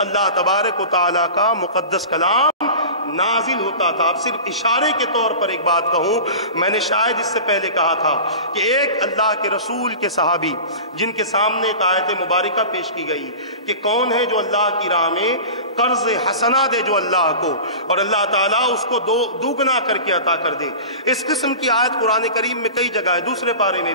اللہ تبارک و تعالیٰ کا مقدس کلام نازل ہوتا تھا۔ اب صرف اشارے کے طور پر ایک بات کہوں، میں نے شاید اس سے پہلے کہا تھا کہ ایک اللہ کے رسول کے صحابی جن کے سامنے ایک آیت مبارکہ پیش کی گئی کہ کون ہے جو اللہ کی راہ میں قرض حسنہ دے جو اللہ کو، اور اللہ تعالیٰ اس کو دوگنا کر کے عطا کر دے۔ اس قسم کی آیت قرآن کریم میں کئی جگہ ہے، دوسرے پارے میں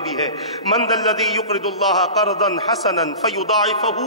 بھی ہے، من ذا الذی یقرض اللہ قرضا حسنا فیضاعفہ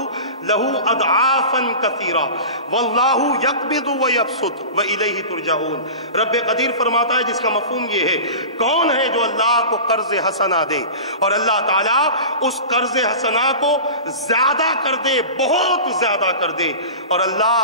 لہ اضعافا کثیرا واللہ یقبض ویبسط والیہ ترجعون۔ رب قدیر فرماتا ہے جس کا مفہوم یہ ہے، کون ہے جو اللہ کو قرض حسنہ دے اور اللہ تعالیٰ اس قرض حسنہ کو زیادہ کر دے، بہت زیادہ کر دے، اور اللہ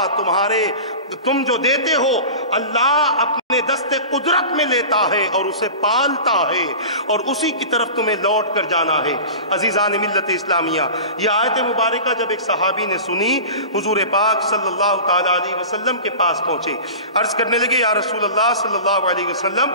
تم جو دیتے ہو اللہ اپنے دست قدرت میں لیتا ہے اور اسے پالتا ہے اور اسی کی طرف تمہیں لوٹ کر جانا ہے۔ عزیزان ملت اسلامیہ، یہ آیت مبارکہ جب ایک صحابی نے سنی، حضور پاک صلی اللہ تعالیٰ علیہ وسلم کے پاس پہنچے، عرض کرنے لگے یا رسول اللہ صلی اللہ علیہ وسلم،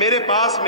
میرے پاس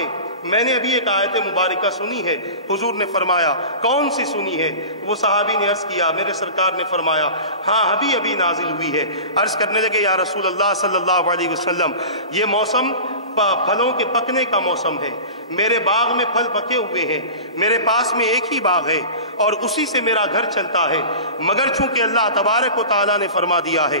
میں نے ابھی ایک آیت مبارکہ سنی ہے۔ حضور نے فرمایا کون سی سنی ہے؟ وہ صحابی نے عرض کیا، میرے سرکار نے فرمایا ہاں ابھی نازل ہوئی ہے۔ عرض کرنے لگے یا رسول اللہ صلی اللہ علیہ وسلم، یہ موسم پھلوں کے پکنے کا موسم ہے، میرے باغ میں پھل پکے ہوئے ہیں، میرے پاس میں ایک ہی باغ ہے اور اسی سے میرا گھر چلتا ہے، مگر چونکہ اللہ تبارک و تعالیٰ نے فرما دیا ہے،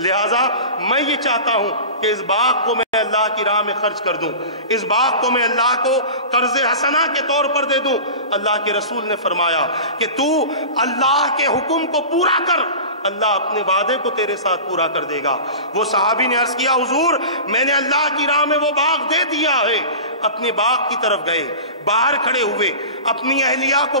لہٰذا میں یہ چاہتا ہوں کہ اس باغ کو میں اللہ کی راہ میں خرچ کر دوں، اس باغ کو میں اللہ کو قرض حسنہ کے طور پر دے دوں۔ اللہ کے رسول نے فرمایا کہ تو اللہ کے حکم کو پورا کر، اللہ اپنے وعدے کو تیرے ساتھ پورا کر دے گا۔ وہ صحابی نے عرض کیا حضور میں نے اللہ کی راہ میں وہ باغ دے دیا ہے۔ اپنے باغ کی طرف گئے، باہر کھڑے ہوئے، اپنی اہلیہ کو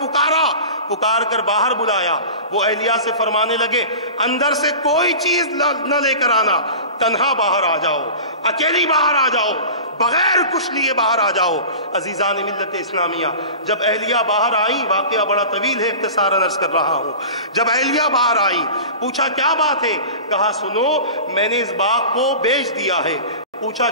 پکار کر باہر بلایا۔ وہ اہلیہ سے فرمانے لگے اندر سے کوئی چیز نہ لے کر آنا، تنہا باہر آ جاؤ، اکیلی باہر آ جاؤ، بغیر کچھ لیے باہر آ جاؤ۔ عزیزان ملت اسلامیہ، جب اہلیہ باہر آئی، واقعہ بڑا طویل ہے، اختصاراً عرض کر رہا ہوں، جب اہلیہ باہر آئی پوچھا کیا بات ہے؟ کہا سنو میں نے اس باغ کو بیچ دیا ہے۔ پوچھا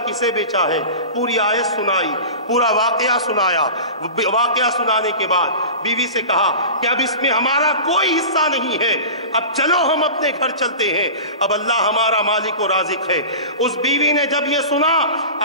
کسے بیچا ہے؟ پوری آیت سنائی، پورا واقعہ سنایا۔ واقعہ سنانے کے بعد بیوی سے کہا کہ اب اس میں ہمارا کوئی حصہ نہیں ہے، اب چلو ہم اپنے گھر چلتے ہیں، اب اللہ ہمارا مالک و رازق ہے۔ اس بیوی نے جب یہ سنا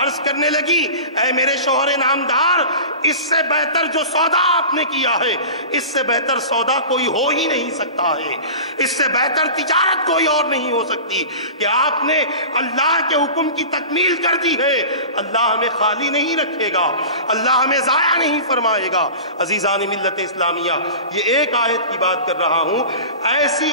عرض کرنے لگی اے میرے شوہر نامدار، اس سے بہتر جو سودا آپ نے کیا ہے، اس سے بہتر سودا کوئی ہو ہی نہیں سکتا ہے، اس سے بہتر تجارت کوئی اور نہیں ہو سکتی کہ آپ نے اللہ کے حکم کی تکمیل کر دی ہے۔ اللہ ہمیں خالی نہیں رکھے گا، اللہ ہمیں ضائع نہیں فرمائے گا۔ عزیزان ملت اسلامیہ، یہ ایک آیت کی بات کر رہا ہوں، ایسی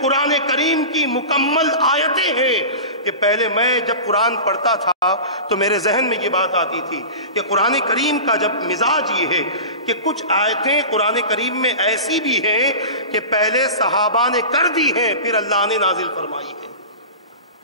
قرآن کریم کی مکمل آیتیں ہیں کہ پہلے میں جب قرآن پڑھتا تھا تو میرے ذہن میں یہ بات آتی تھی کہ قرآن کریم کا جب مزاج یہ ہے کہ کچھ آیتیں قرآن کریم میں ایسی بھی ہیں کہ پہلے صحابہ نے کر دی ہیں پھر اللہ نے نازل فرمائی ہے۔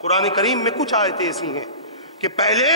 قرآن کریم میں کچھ آیتیں ایسی ہیں کہ پہلے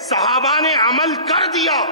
صحابہ نے عمل کر دیا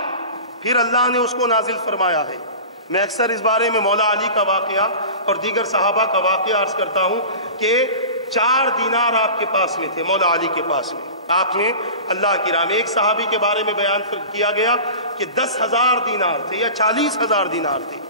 پھر اللہ نے اس کو نازل فرمایا ہے۔ میں اکثر اس بارے میں مولا علی کا واقعہ اور دیگر صحابہ کا واقعہ عرض کرتا ہوں کہ 4 دینار آپ کے پاس میں تھے، مولا علی کے پاس میں، آپ نے اللہ کی راہ میں، ایک صحابی کے بارے میں بیان کیا گیا کہ 10,000 دینار تھے یا 40,000 دینار تھے،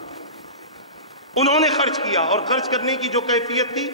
انہوں نے خرچ کیا، اور خرچ کرنے کی جو کیفیت تھی،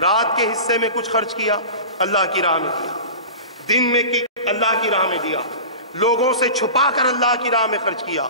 رات کے حصے میں کچھ خرچ کیا اللہ کی راہ میں کیا، دن میں اللہ کی راہ میں دیا، لوگوں سے چھپا کر اللہ کی راہ میں خرچ کیا،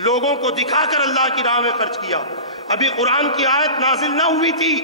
لوگوں کو دکھا کر اللہ کی راہ میں خرچ کیا۔ ابھی قرآن کی آیت نازل نہ ہوئی تھی۔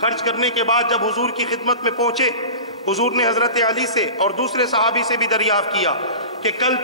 خرچ کرنے کے بعد جب حضور کی خدمت میں پہنچے، حضور نے حضرت علی سے اور دوسرے صحابی سے بھی دریافت کیا کہ کل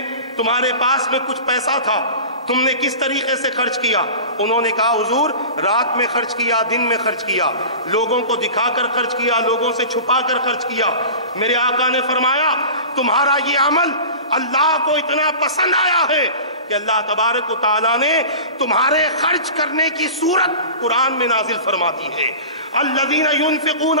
تمہارے پاس میں کچھ پیسہ تھا، تم نے کس طریقے سے خرچ کیا؟ انہوں نے کہا حضور رات میں خرچ کیا، دن میں خرچ کیا، لوگوں کو دکھا کر خرچ کیا، لوگوں سے چھپا کر خرچ کیا۔ میرے آقا نے فرمایا تمہارا یہ عمل اللہ کو اتنا پسند آیا ہے کہ اللہ تبارک و تعالیٰ نے تمہارے خرچ کرنے کی صورت قرآن میں نازل فرما دی ہے۔ الذین ينفقون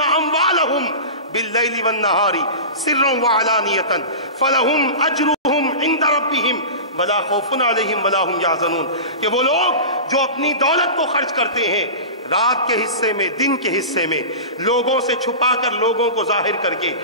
اموالهم باللیل والنہار سرا وعلانیۃ فلہم اجرهم عند ربهم ولا خوف علیہم ولا هم یحزنون، کہ وہ لوگ جو اپنی دولت کو خرچ کرتے ہیں رات کے حصے میں، دن کے حصے میں، لوگوں سے چھپا کر، لوگوں کو ظاہر کر کے،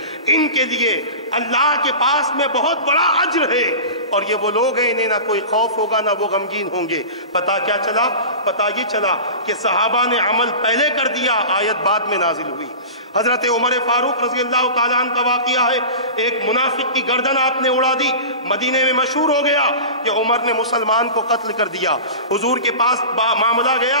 ان کے لیے اللہ کے پاس میں بہت بڑا اجر ہے، اور یہ وہ لوگ ہیں انہیں نہ کوئی خوف ہوگا نہ وہ غمگین ہوں گے۔ پتہ کیا چلا؟ پتہ یہ چلا کہ صحابہ نے عمل پہلے کر دیا، آیت بعد میں نازل ہوئی۔ حضرت عمر فاروق رضی اللہ تعالیٰ عنہ کا واقعہ ہے، ایک منافق کی گردن آپ نے اڑا دی، مدینے میں مشہور ہو گیا کہ عمر نے مسلمان کو قتل کر دیا۔ حضور کے پاس معاملہ گیا،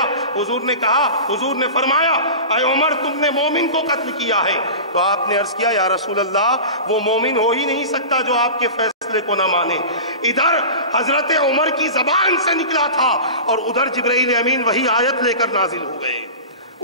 حضور نے کہا، حضور نے فرمایا اے عمر تم نے مومن کو قتل کیا ہے۔ تو آپ نے عرض کیا یا رسول اللہ وہ مومن ہو ہی نہیں سکتا جو آپ کے فیصلے کو نہ مانے۔ ادھر حضرت عمر کی زبان سے نکلا تھا اور ادھر جبرائیل امین وہی آیت لے کر نازل ہو گئے،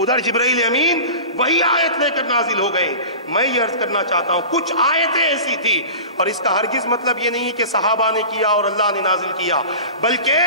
ادھر جبرائیل امین وہی آیت لے کر نازل ہو گئے۔ میں یہ عرض کرنا چاہتا ہوں کچھ آیتیں ایسی تھی، اور اس کا ہرگز مطلب یہ نہیں کہ صحابہ نے کیا اور اللہ نے نازل کیا، بلکہ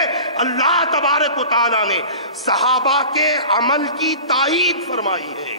اللہ تبارک و تعالیٰ نے صحابہ کے عمل کی تائید فرمائی ہے،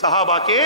صحابہ کے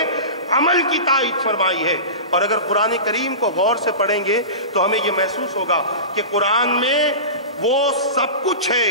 عمل کی تائید فرمائی ہے۔ اور اگر قرآن کریم کو غور سے پڑھیں گے تو ہمیں یہ محسوس ہوگا کہ قرآن میں وہ سب کچھ ہے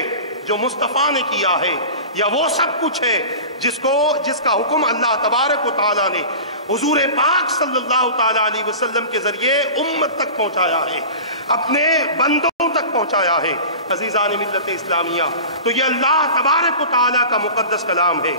جو مصطفیٰ نے کیا ہے، یا وہ سب کچھ ہے جس کا حکم اللہ تبارک و تعالیٰ نے حضور پاک صلی اللہ تعالیٰ علیہ وسلم کے ذریعے امت تک پہنچایا ہے، اپنے بندوں تک پہنچایا ہے۔ عزیزان ملت اسلامیہ، تو یہ اللہ تبارک و تعالیٰ کا مقدس کلام ہے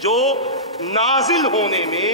جو نازل ہونے میں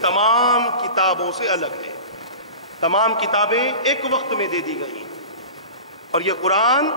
تمام کتابوں سے الگ ہے۔ تمام کتابیں ایک وقت میں دے دی گئی، اور یہ قرآن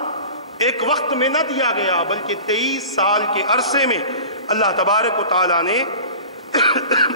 ایک وقت میں نہ دیا گیا بلکہ 23 سال کے عرصے میں اللہ تبارک و تعالیٰ نے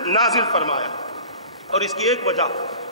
نازل فرمایا۔ اور اس کی ایک وجہ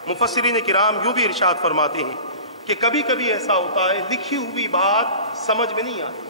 مفسرین کرام یوں بھی ارشاد فرماتے ہیں کہ کبھی کبھی ایسا ہوتا ہے لکھی ہوئی بات سمجھ میں نہیں آتی،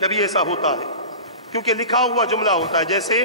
کبھی ایسا ہوتا ہے کیونکہ لکھا ہوا جملہ ہوتا ہے۔ جیسے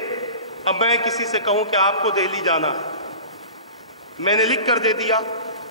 اب میں کسی سے کہوں کہ آپ کو دہلی جانا ہے، میں نے لکھ کر دے دیا،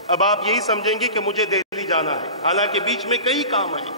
اب آپ یہی سمجھیں گے کہ مجھے دہلی جانا ہے، حالانکہ بیچ میں کئی کام ہیں۔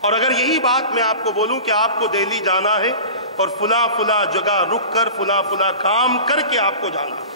اور اگر یہی بات میں آپ کو بولوں کہ آپ کو دہلی جانا ہے اور فلاں فلاں جگہ رک کر فلاں فلاں کام کر کے آپ کو جانا ہے،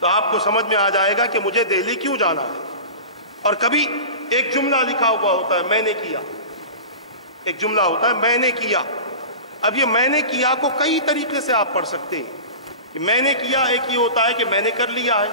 تو آپ کو سمجھ میں آ جائے گا کہ مجھے دہلی کیوں جانا ہے۔ اور کبھی ایک جملہ لکھا ہوا ہوتا ہے میں نے کیا، ایک جملہ ہوتا ہے میں نے کیا۔ اب یہ میں نے کیا کو کئی طریقے سے آپ پڑھ سکتے ہیں کہ میں نے کیا ایک یہ ہوتا ہے کہ میں نے کر لیا ہے،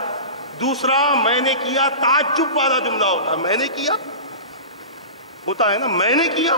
دوسرا میں نے کیا تعجب والا جملہ ہوتا ہے میں نے کیا ہوتا ہے نا، میں نے کیا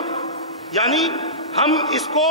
یعنی ہم اس کو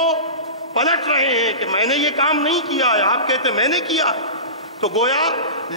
پلٹ رہے ہیں کہ میں نے یہ کام نہیں کیا ہے، آپ کہتے ہیں میں نے کیا ہے، تو گویا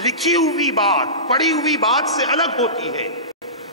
لکھی ہوئی بات پڑھی ہوئی بات سے الگ ہوتی ہے۔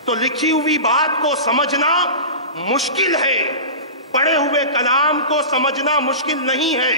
تو لکھی ہوئی بات کو سمجھنا مشکل ہے، پڑھے ہوئے کلام کو سمجھنا مشکل نہیں ہے۔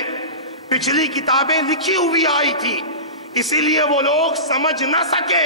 پچھلی کتابیں لکھی ہوئی آئی تھی، اسی لیے وہ لوگ سمجھ نہ سکے۔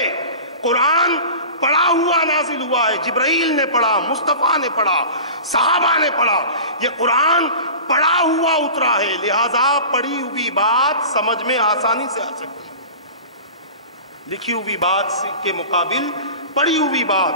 قرآن پڑھا ہوا نازل ہوا ہے، جبرائیل نے پڑھا، مصطفیٰ نے پڑھا، صحابہ نے پڑھا، یہ قرآن پڑھا ہوا اترا ہے، لہذا پڑھی ہوئی بات سمجھ میں آسانی سے آ سکتی ہے۔ لکھی ہوئی بات کے مقابل پڑھی ہوئی بات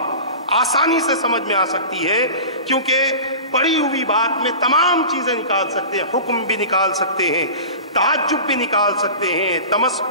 آسانی سے سمجھ میں آ سکتی ہے، کیونکہ پڑھی ہوئی بات میں تمام چیزیں نکال سکتے ہیں، حکم بھی نکال سکتے ہیں، تعجب بھی نکال سکتے ہیں،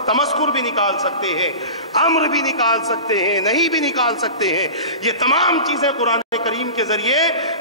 تمسخر بھی نکال سکتے ہیں، امر بھی نکال سکتے ہیں، نہیں بھی نکال سکتے ہیں۔ یہ تمام چیزیں قرآن کریم کے ذریعے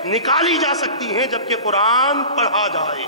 نکالی جا سکتی ہیں جبکہ قرآن پڑھا جائے،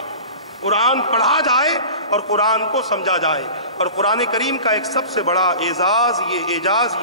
قرآن پڑھا جائے اور قرآن کو سمجھا جائے۔ اور قرآن کریم کا ایک سب سے بڑا اعزاز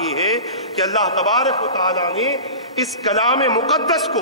یہ ہے کہ اللہ تبارک و تعالیٰ نے اس کلام مقدس کو،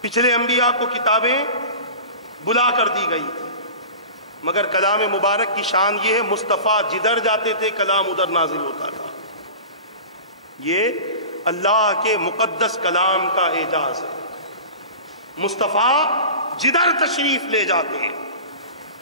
پچھلے انبیاء کو کتابیں بلا کر دی گئی تھی، مگر کلام مبارک کی شان یہ ہے مصطفیٰ جدھر جاتے تھے کلام ادھر نازل ہوتا تھا۔ یہ اللہ کے مقدس کلام کا اعجاز ہے۔ مصطفیٰ جدھر تشریف لے جاتے ہیں،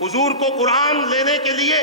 حضور کو قرآن لینے کے لیے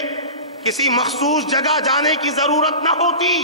کسی مخصوص جگہ جانے کی ضرورت نہ ہوتی۔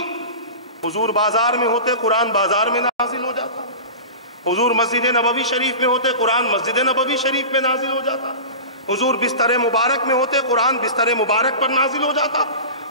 حضور بازار میں ہوتے قرآن بازار میں نازل ہو جاتا، حضور مسجد نبوی شریف میں ہوتے قرآن مسجد نبوی شریف میں نازل ہو جاتا، حضور بستر مبارک میں ہوتے قرآن بستر مبارک پر نازل ہو جاتا،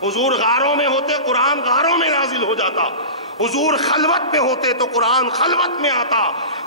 حضور غاروں میں ہوتے قرآن غاروں میں نازل ہو جاتا، حضور خلوت میں ہوتے تو قرآن خلوت میں آتا،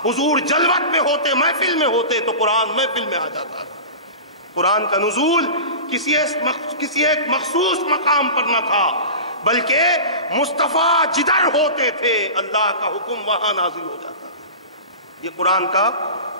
حضور جلوت میں ہوتے محفل میں ہوتے تو قرآن محفل میں آ جاتا۔ قرآن کا نزول کسی ایک مخصوص مقام پر نہ تھا، بلکہ مصطفیٰ جدھر ہوتے تھے اللہ کا حکم وہاں نازل ہو جاتا۔ یہ قرآن کا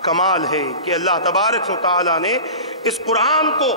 کمال ہے کہ اللہ تبارک و تعالیٰ نے اس قرآن کو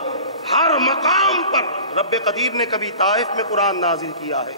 ہر مقام پر، رب قدیر نے کبھی طائف میں قرآن نازل کیا ہے،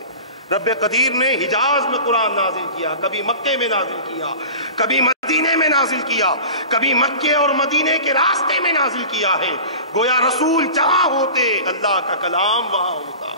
رب قدیر نے حجاز میں قرآن نازل کیا، کبھی مکے میں نازل کیا، کبھی مدینے میں نازل کیا، کبھی مکے اور مدینے کے راستے میں نازل کیا ہے۔ گویا رسول جہاں ہوتے اللہ کا کلام وہاں ہوتا۔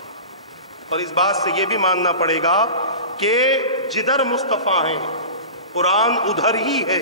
اور اس بات سے یہ بھی ماننا پڑے گا کہ جدھر مصطفیٰ ہیں قرآن ادھر ہی ہے۔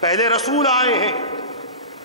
پہلے رسول آئے ہیں،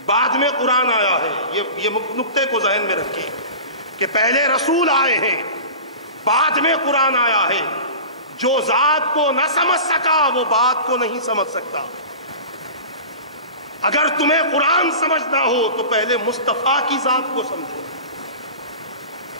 بعد میں قرآن آیا ہے۔ یہ نقطے کو ذہن میں رکھیں کہ پہلے رسول آئے ہیں، بعد میں قرآن آیا ہے۔ جو ذات کو نہ سمجھ سکا وہ بات کو نہیں سمجھ سکتا۔ اگر تمہیں قرآن سمجھنا ہو تو پہلے مصطفیٰ کی ذات کو سمجھو۔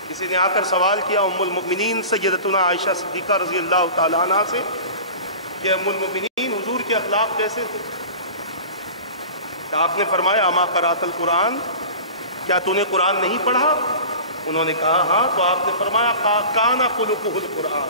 کسی نے آ کر سوال کیا ام المؤمنین سیدتنا عائشہ صدیقہ رضی اللہ تعالیٰ عنہ سے کہ ام المؤمنین حضور کے اخلاق کیسے تھے؟ آپ نے فرمایا اما قرأت القرآن، کیا تو نے قرآن نہیں پڑھا؟ انہوں نے کہا ہاں، تو آپ نے فرمایا کانا خلقہ القرآن،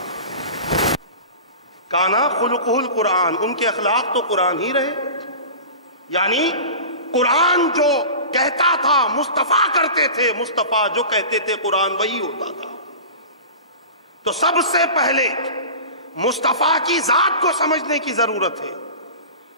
کانا خلقہ القرآن، ان کے اخلاق تو قرآن ہی رہے. یعنی قرآن جو کہتا تھا مصطفیٰ کرتے تھے، مصطفیٰ جو کہتے تھے قرآن وہی ہوتا تھا. تو سب سے پہلے مصطفیٰ کی ذات کو سمجھنے کی ضرورت ہے.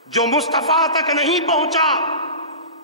جو مصطفیٰ تک نہیں پہنچا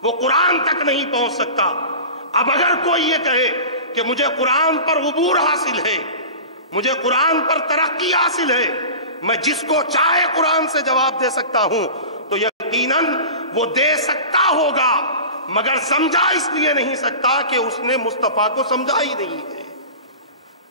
وہ قرآن تک نہیں پہنچ سکتا. اب اگر کوئی یہ کہے کہ مجھے قرآن پر عبور حاصل ہے، مجھے قرآن پر ترقی حاصل ہے، میں جس کو چاہے قرآن سے جواب دے سکتا ہوں، تو یقیناً وہ دے سکتا ہوگا، مگر سمجھا اس لیے نہیں سکتا کہ اس نے مصطفیٰ کو سمجھا ہی نہیں ہے.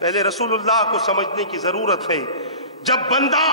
پہلے رسول اللہ کو سمجھنے کی ضرورت ہے. جب بندہ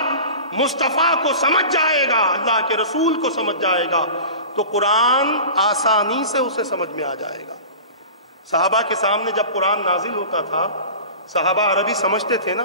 مصطفیٰ کو سمجھ جائے گا، اللہ کے رسول کو سمجھ جائے گا، تو قرآن آسانی سے اسے سمجھ میں آ جائے گا. صحابہ کے سامنے جب قرآن نازل ہوتا تھا، صحابہ عربی سمجھتے تھے نا،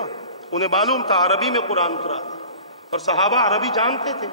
انہیں معلوم تھا عربی میں قرآن اترا، اور صحابہ عربی جانتے تھے.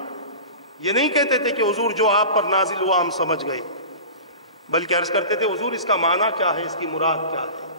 یہ نہیں کہتے تھے کہ حضور جو آپ پر نازل ہوا ہم سمجھ گئے، بلکہ عرض کرتے تھے حضور اس کا معنی کیا ہے، اس کی مراد کیا ہے.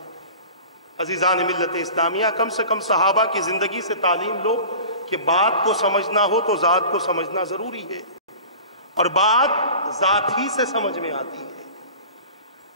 عزیزان ملت اسلامیہ، کم سے کم صحابہ کی زندگی سے تعلیم لو کہ بات کو سمجھنا ہو تو ذات کو سمجھنا ضروری ہے، اور بات ذات ہی سے سمجھ میں آتی ہے.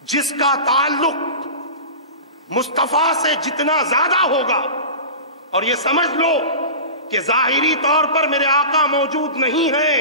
جس کا تعلق مصطفیٰ سے جتنا زیادہ ہوگا، اور یہ سمجھ لو کہ ظاہری طور پر میرے آقا موجود نہیں ہیں،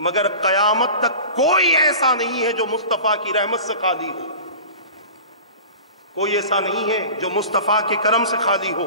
مگر قیامت تک کوئی ایسا نہیں ہے جو مصطفیٰ کی رحمت سے خالی ہو. کوئی ایسا نہیں ہے جو مصطفیٰ کے کرم سے خالی ہو.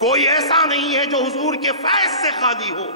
کوئی ایسا نہیں ہے جو حضور کے فیض سے خالی ہو.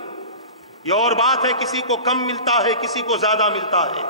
یہ اور بات ہے کسی کو کم ملتا ہے، کسی کو زیادہ ملتا ہے.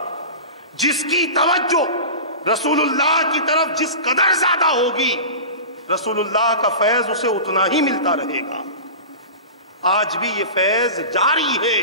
جس کی توجہ رسول اللہ کی طرف جس قدر زیادہ ہوگی، رسول اللہ کا فیض اسے اتنا ہی ملتا رہے گا. آج بھی یہ فیض جاری ہے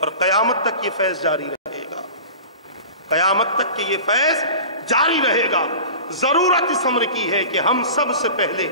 اور قیامت تک یہ فیض جاری رہے گا. قیامت تک کہ یہ فیض جاری رہے گا. ضرورت اس امر کی ہے کہ ہم سب سے پہلے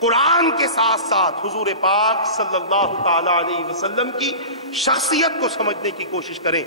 قرآن کے ساتھ ساتھ حضور پاک صلی اللہ تعالی علیہ وسلم کی شخصیت کو سمجھنے کی کوشش کریں،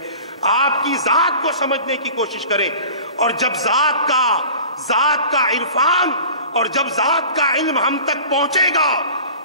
آپ کی ذات کو سمجھنے کی کوشش کریں. اور جب ذات کا عرفان اور جب ذات کا علم ہم تک پہنچے گا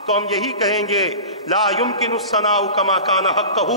تو ہم یہی کہیں گے لا يمكن الثناء كما كان حقه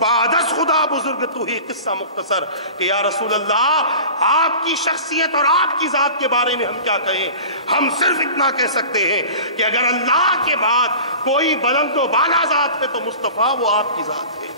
بعدس خدا بزرگ تو ہی قصہ مختصر، کہ یا رسول اللہ آپ کی شخصیت اور آپ کی ذات کے بارے میں ہم کیا کہیں. ہم صرف اتنا کہہ سکتے ہیں کہ اگر اللہ کے بعد کوئی بلند و بالا ذات ہے تو مصطفیٰ وہ آپ کی ذات ہے.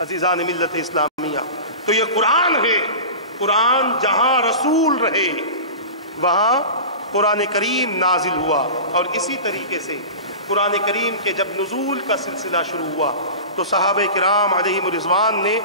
عزیزان ملت اسلامیہ، تو یہ قرآن ہے. قرآن جہاں رسول رہے وہاں قرآن کریم نازل ہوا. اور اسی طریقے سے قرآن کریم کے جب نزول کا سلسلہ شروع ہوا تو صحابہ کرام علیہم رضوان نے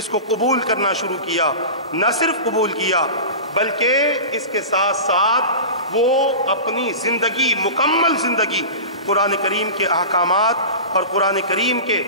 اس کو قبول کرنا شروع کیا. نہ صرف قبول کیا بلکہ اس کے ساتھ ساتھ وہ اپنی زندگی، مکمل زندگی قرآن کریم کے احکامات اور قرآن کریم کے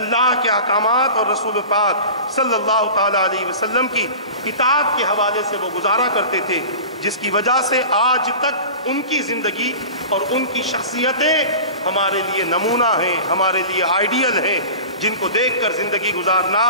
اللہ کے احکامات اور رسول پاک صلی اللہ تعالیٰ علیہ وسلم کی اطاعت کے حوالے سے وہ گزارا کرتے تھے، جس کی وجہ سے آج تک ان کی زندگی اور ان کی شخصیتیں ہمارے لیے نمونہ ہیں، ہمارے لیے آئیڈیل ہیں، جن کو دیکھ کر زندگی گزارنا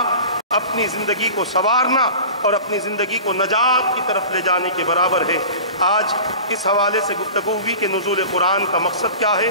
اپنی زندگی کو سنوارنا اور اپنی زندگی کو نجات کی طرف لے جانے کے برابر ہے. آج اس حوالے سے گفتگو ہوئی کہ نزول قرآن کا مقصد کیا ہے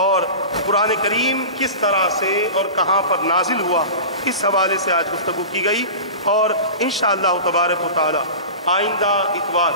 اور قرآن کریم کس طرح سے اور کہاں پر نازل ہوا، اس حوالے سے آج گفتگو کی گئی. اور انشاءاللہ تبارک و تعالی آئندہ اتوار،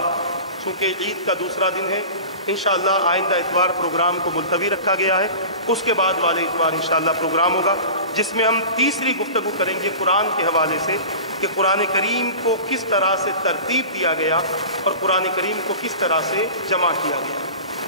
چونکہ عید کا دوسرا دن ہے، انشاءاللہ آئندہ اتوار پروگرام کو ملتوی رکھا گیا ہے. اس کے بعد والے اتوار انشاءاللہ پروگرام ہوگا جس میں ہم تیسری گفتگو کریں گے قرآن کے حوالے سے کہ قرآن کریم کو کس طرح سے ترتیب دیا گیا اور قرآن کریم کو کس طرح سے جمع کیا گیا.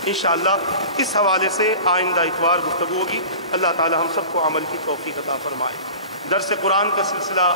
انشاءاللہ اس حوالے سے آئندہ اتوار گفتگو ہوگی. اللہ تعالی ہم سب کو عمل کی توفیق عطا فرمائے. درس قرآن کا سلسلہ،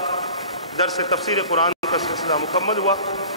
درس تفسیر قرآن کا سلسلہ مکمل ہوا.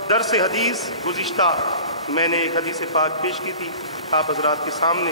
درس حدیث گزشتہ میں نے ایک حدیث پاک پیش کی تھی آپ حضرات کے سامنے،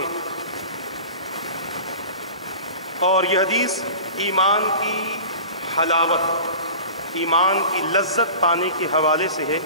اور یہ حدیث ایمان کی حلاوت، ایمان کی لذت پانے کے حوالے سے ہے.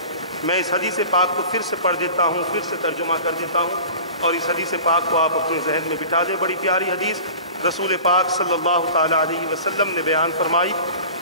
میں اس حدیث پاک کو پھر سے پڑھ دیتا ہوں، پھر سے ترجمہ کر دیتا ہوں، اور اس حدیث پاک کو آپ اپنے ذہن میں بٹھا دیں. بڑی پیاری حدیث رسول پاک صلی اللہ تعالی علیہ وسلم نے بیان فرمائی.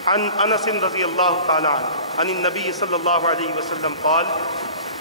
عن انس رضی اللہ تعالی عنہ عن النبی صلی اللہ علیہ وسلم قال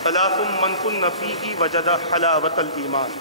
ثلاث من كن فيه وجد حلاوة الإيمان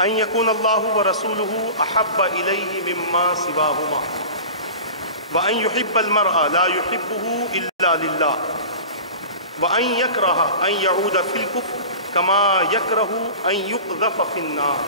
أن يكون الله ورسوله أحب إليه مما سواهما وأن يحب المرء لا يحبه إلا لله وأن يكره أن يعود في الكفر كما يكره أن يقذف في النار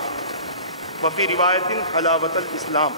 وفي روایت حلاوة الإسلام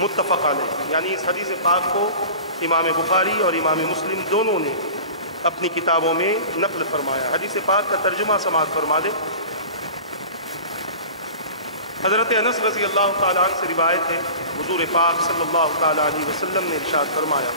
متفق علیہ. یعنی اس حدیث پاک کو امام بخاری اور امام مسلم دونوں نے اپنی کتابوں میں نقل فرمایا. حدیث پاک کا ترجمہ سماعت فرما دے. حضرت انس رضی اللہ تعالیٰ عنہ سے روایت ہے، حضور پاک صلی اللہ تعالیٰ علیہ وسلم نے ارشاد فرمایا،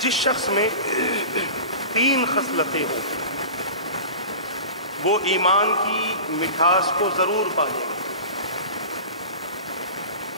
جس شخص میں 3 خصلتیں ہوں وہ ایمان کی مٹھاس کو ضرور پائے گا.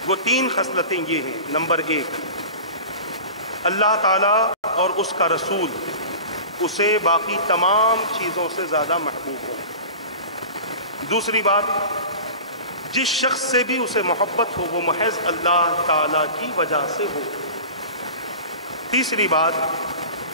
وہ 3 خصلتیں یہ ہیں. نمبر 1، اللہ تعالیٰ اور اس کا رسول اسے باقی تمام چیزوں سے زیادہ محبوب ہو. دوسری بات، جس شخص سے بھی اسے محبت ہو وہ محض اللہ تعالیٰ کی وجہ سے ہو. تیسری بات،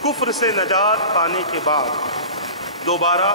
کفر سے نجات پانے کے بعد دوبارہ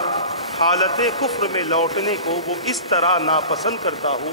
حالت کفر میں لوٹنے کو وہ اس طرح ناپسند کرتا ہو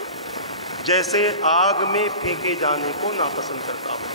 جیسے آگ میں پھینکے جانے کو ناپسند کرتا ہو.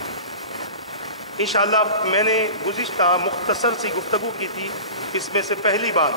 انشاءاللہ میں نے گزشتہ مختصر سی گفتگو کی تھی. اس میں سے پہلی بات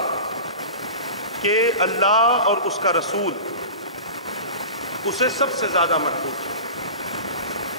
کہ اللہ اور اس کا رسول اسے سب سے زیادہ محبوب ہے.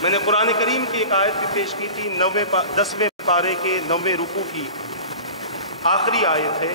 میں نے قرآن کریم کی ایک آیت بھی پیش کی تھی، 10ویں پارے کے 9ویں رکوع کی آخری آیت ہے.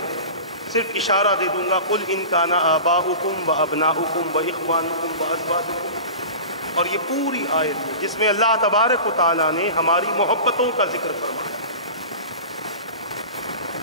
صرف اشارہ دے دوں گا، قل ان کان آباؤکم و ابناؤکم و اخوانکم و ازواجکم. اور یہ پوری آیت ہے جس میں اللہ تبارک و تعالیٰ نے ہماری محبتوں کا ذکر فرمایا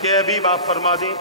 کہ ابھی آپ فرما دیں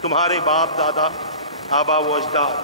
تمہارے باپ دادا، آبا و اجداد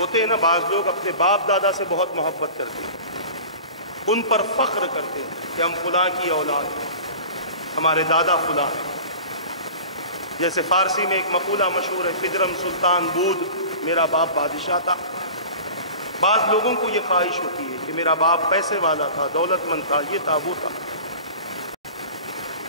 ہوتے ہیں نا. بعض لوگ اپنے باپ دادا سے بہت محبت کرتے ہیں، ان پر فخر کرتے ہیں کہ ہم فلاں کی اولاد ہیں، ہمارے دادا فلاں ہیں. جیسے فارسی میں ایک مقولہ مشہور ہے، فدرم سلطان بود، میرا باپ بادشاہ تھا. بعض لوگوں کو یہ خواہش ہوتی ہے کہ میرا باپ پیسے والا تھا، دولت مند تھا، یہ تھا وہ تھا.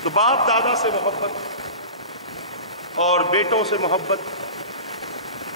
تو باپ دادا سے محبت اور بیٹوں سے محبت،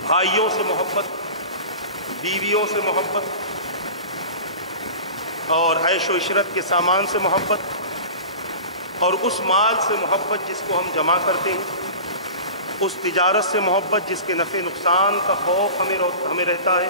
بھائیوں سے محبت، بیویوں سے محبت اور عیش و عشرت کے سامان سے محبت اور اس مال سے محبت جس کو ہم جمع کرتے ہیں، اس تجارت سے محبت جس کے نفع نقصان کا خوف ہمیں رہتا ہے،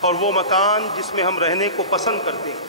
اور وہ مکان جس میں ہم رہنے کو پسند کرتے ہیں.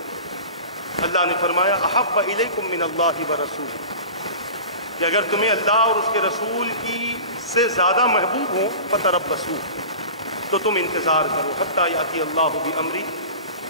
اللہ نے فرمایا احب الیکم من اللہ ورسول، کہ اگر تمہیں اللہ اور اس کے رسول کی سے زیادہ محبوب ہوں فتربصوا، تو تم انتظار کرو حتی یاتی اللہ بامری،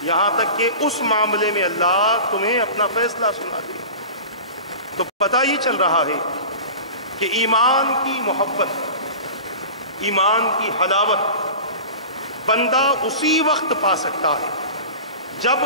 یہاں تک کہ اس معاملے میں اللہ تمہیں اپنا فیصلہ سنا دے. تو پتہ یہ چل رہا ہے کہ ایمان کی محبت، ایمان کی حلاوت بندہ اسی وقت پا سکتا ہے جب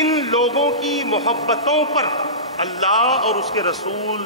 ان لوگوں کی محبتوں پر اللہ اور اس کے رسول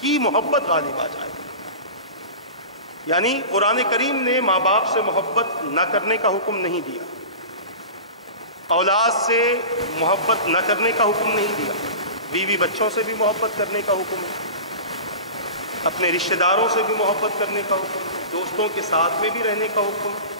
کی محبت غالب آ جائے. یعنی قرآن کریم نے ماں باپ سے محبت نہ کرنے کا حکم نہیں دیا، اولاد سے محبت نہ کرنے کا حکم نہیں دیا، بیوی بچوں سے بھی محبت کرنے کا حکم ہے، اپنے رشتہ داروں سے بھی محبت کرنے کا حکم ہے، دوستوں کے ساتھ میں بھی رہنے کا حکم ہے،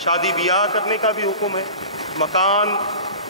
شادی بیاہ کرنے کا بھی حکم ہے، مکان،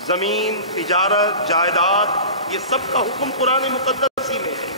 زمین، تجارت، جائیداد، یہ سب کا حکم قرآن مقدس ہی میں ہے.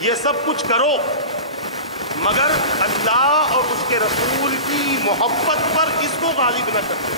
یہ سب کچھ کرو مگر اللہ اور اس کے رسول کی محبت پر اس کو غالب نہ کرو،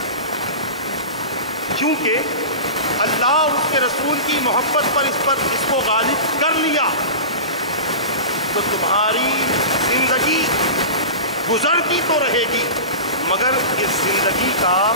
کیونکہ اللہ اور اس کے رسول کی محبت پر اس کو غالب کر لیا تو تمہاری زندگی گزرتی تو رہے گی مگر اس زندگی کا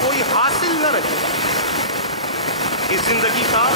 کوئی حاصل نہ رہے گا. اس زندگی کا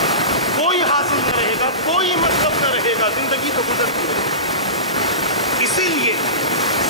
کوئی حاصل نہ رہے گا، کوئی مطلب نہ رہے گا، زندگی تو گزرتی رہے گی. اسی لیے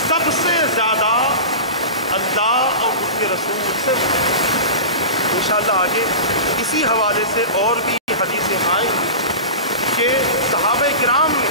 سب سے زیادہ اللہ اور اس کے رسول سے انشاءاللہ آگے اسی حوالے سے اور بھی حدیثیں آئیں کہ صحابہ کرام نے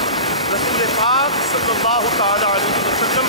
رسول پاک صلی اللہ تعالیٰ علیہ وسلم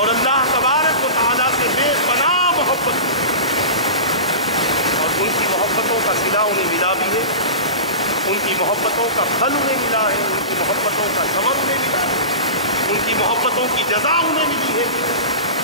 اور اللہ تبارک و تعالیٰ سے بے پناہ محبت کی، اور ان کی محبتوں کا صلہ انہیں ملا بھی ہے. ان کی محبتوں کا پھل انہیں ملا ہے، ان کی محبتوں کا ثمر انہیں ملا ہے، ان کی محبتوں کی جزا انہیں ملی ہے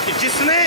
کہ جس نے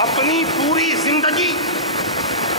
اپنی پوری زندگی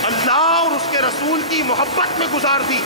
اللہ اور اس کے رسول کی محبت میں گزار دی،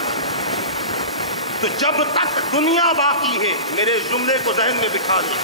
تو جب تک دنیا باقی ہے، میرے اس جملے کو ذہن میں بٹھا لیں،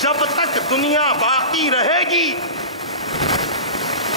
جب تک دنیا باقی رہے گی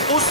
اس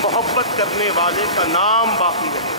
محبت کرنے والے کا نام باقی رہے گا۔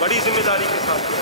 بڑی ذمہ داری کے ساتھ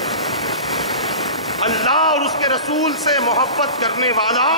اللہ اور اس کے رسول سے محبت کرنے والا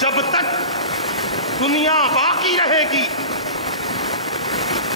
جب تک دنیا باقی رہے گی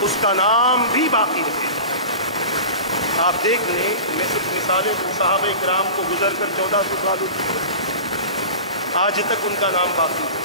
اس کا نام بھی باقی رہے گا۔ آپ دیکھ لیں، میں صرف مثالیں صحابہ کرام کو گزر کر 1400 سال ہو چکے، آج تک ان کا نام باقی ہے۔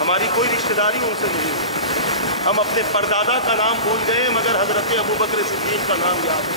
ہماری کوئی رشتہ داری ان سے نہیں ہے، ہم اپنے پردادا کا نام بھول گئے مگر حضرت ابوبکر صدیق کا نام یاد ہے،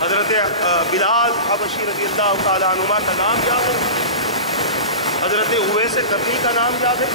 حضرت بلال حبشی رضی اللہ تعالیٰ عنہما کا نام یاد ہے، حضرت اویس کرنی کا نام یاد ہے،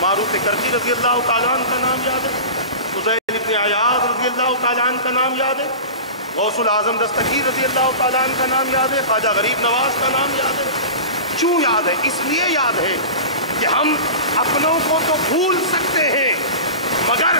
معروف کرتی رضی اللہ تعالیٰ عنہ کا نام یاد ہے، فضیل ابن عیاض رضی اللہ تعالیٰ عنہ کا نام یاد ہے، غوث العظم دستگیر رضی اللہ تعالیٰ عنہ کا نام یاد ہے، خواجہ غریب نواز کا نام یاد ہے۔ کیوں یاد ہے؟ اس لیے یاد ہے کہ ہم اپنوں کو تو بھول سکتے ہیں مگر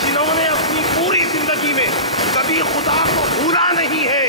جنہوں نے اپنی پوری زندگی میں کبھی خدا کو بھولا نہیں ہے،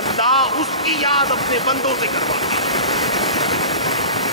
اللہ اس کی یاد اپنے بندوں سے کرواتا ہے۔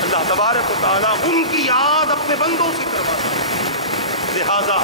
اللہ تبارک و تعالیٰ ان کی یاد اپنے بندوں سے کرواتا ہے۔ لہذا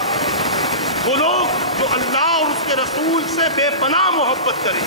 وہ لوگ جو اللہ اور اس کے رسول سے بے پناہ محبت کریں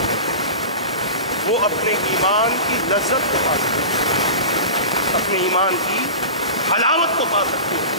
وہ اپنے ایمان کی لذت کو پا سکتے ہیں، اپنے ایمان کی حلاوت کو پا سکتے ہیں۔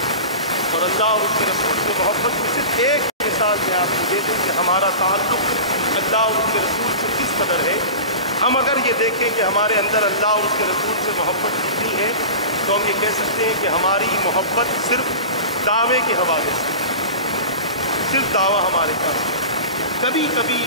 اور اللہ اور اس کے رسول سے محبت کی صرف ایک مثال میں آپ کو دے دوں کہ ہمارا تعلق اللہ اور اس کے رسول سے کس قدر ہے۔ ہم اگر یہ دیکھیں کہ ہمارے اندر اللہ اور اس کے رسول سے محبت کتنی ہے تو ہم یہ کہہ سکتے ہیں کہ ہماری محبت صرف دعوے کے حوالے سے، صرف دعویٰ ہمارے پاس ہے۔ کبھی کبھی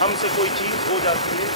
ہم سے کوئی چیز ہو جاتی ہے،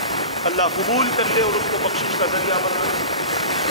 اللہ قبول کر لے اور اس کو بخشش کا ذریعہ بنا لے،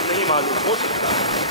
نہیں معلوم، ہو سکتا ہے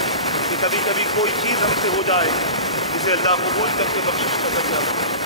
کہ کبھی کبھی کوئی چیز ہم سے ہو جائے جسے اللہ قبول کر کے بخشش کا ذریعہ بنا لے۔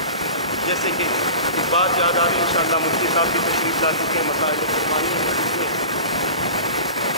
جیسے کہ ایک بات یاد آ رہی ہے، انشاءاللہ مفتی صاحب بھی تشریف لا چکے ہیں، مسائل قربانی ہیں، جس میں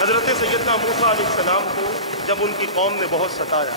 حضرت سیدنا موسیٰ علیہ السلام کو جب ان کی قوم نے بہت ستایا،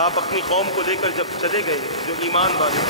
آپ اپنی قوم کو لے کر جب چلے گئے جو ایمان والے،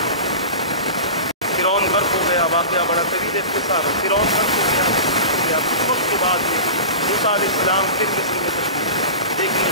فرعون غرق ہو گیا، واقعہ بڑا طویل اختصار ہے، فرعون غرق ہو گیا، اس وقت کے بعد میں موسیٰ علیہ السلام پھر مصر میں تشریف دیکھنے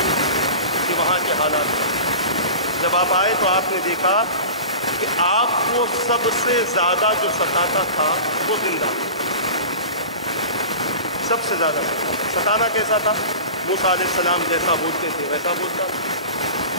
کہ وہاں کے حالات ہیں۔ جب آپ آئے تو آپ نے دیکھا کہ آپ کو سب سے زیادہ جو ستاتا تھا وہ زندہ، سب سے زیادہ ستانا کیسا تھا؟ موسیٰ علیہ السلام جیسا بولتے تھے ویسا بولتا تھا،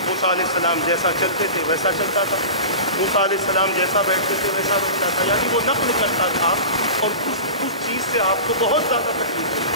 موسیٰ علیہ السلام جیسا چلتے تھے ویسا چلتا تھا، موسیٰ علیہ السلام جیسا بیٹھتے تھے ویسا بیٹھتا تھا، یعنی وہ نقل کرتا تھا اور اس چیز سے آپ کو بہت زیادہ تکلیف ہوئی۔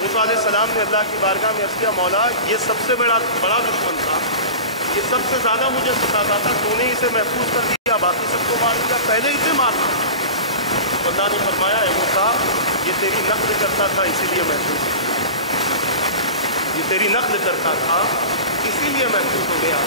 موسیٰ علیہ السلام نے اللہ کی بارگاہ میں عرض کیا، مولا یہ سب سے بڑا دشمن تھا، یہ سب سے زیادہ مجھے ستاتا تھا، تو نے اسے محفوظ کر دیا، باقی سب کو مار دیا، پہلے اسے مارنا۔ اللہ نے فرمایا، اے موسیٰ یہ تیری نقل کرتا تھا اسی لیے محفوظ، یہ تیری نقل کرتا تھا اسی لیے محفوظ ہو گیا۔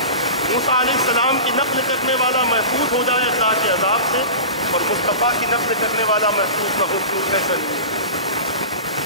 موسیٰ علیہ السلام کی نقل کرنے والا محفوظ ہو جائے اللہ کے عذاب سے اور مصطفیٰ کی نقل کرنے والا محفوظ نہ ہو، کیوں کیسا نہیں؟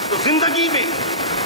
تو زندگی میں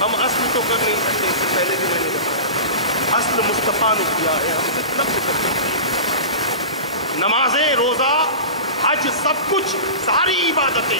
ہم اصل تو کر نہیں سکتے، اس سے پہلے بھی میں نے بتایا، اصل مصطفیٰ نے کیا ہے، ہم صرف نقل کر سکتے ہیں۔ نمازیں، روزہ، حج، سب کچھ، ساری عبادتیں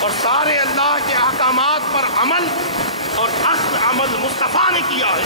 اور سارے اللہ کے احکامات پر عمل اور اصل عمل مصطفیٰ نے کیا ہے،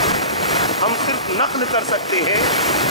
ہم صرف نقل کر سکتے ہیں،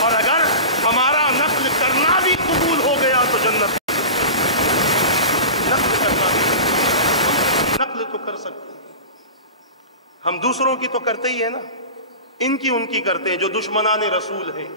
اور اگر ہمارا نقل کرنا بھی قبول ہو گیا تو جنت، نقل کرنا بھی، نقل تو کر سکتے ہیں ہم، دوسروں کی تو کرتے ہی ہیں نا، ان کی کرتے ہیں جو دشمنان رسول ہیں،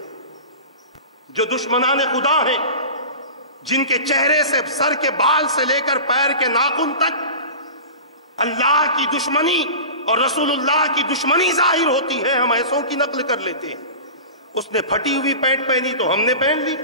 جو دشمنان خدا ہیں، جن کے چہرے سے، سر کے بال سے لے کر پیر کے ناخن تک اللہ کی دشمنی اور رسول اللہ کی دشمنی ظاہر ہوتی ہے، ہم ایسوں کی نقل کر لیتے ہیں۔ اس نے پھٹی ہوئی پینٹ پہنی تو ہم نے پہن لی،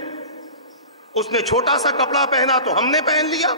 اس نے چھوٹا سا کپڑا پہنا تو ہم نے پہن لیا،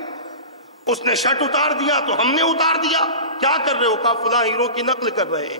اس نے شرٹ اتار دیا تو ہم نے اتار دیا۔ کیا کر رہے ہو؟ کہا فلاں ہیرو کی نقل کر رہے ہیں۔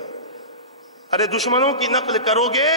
ارے دشمنوں کی نقل کرو گے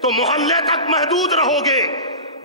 تو محلے تک محدود رہو گے،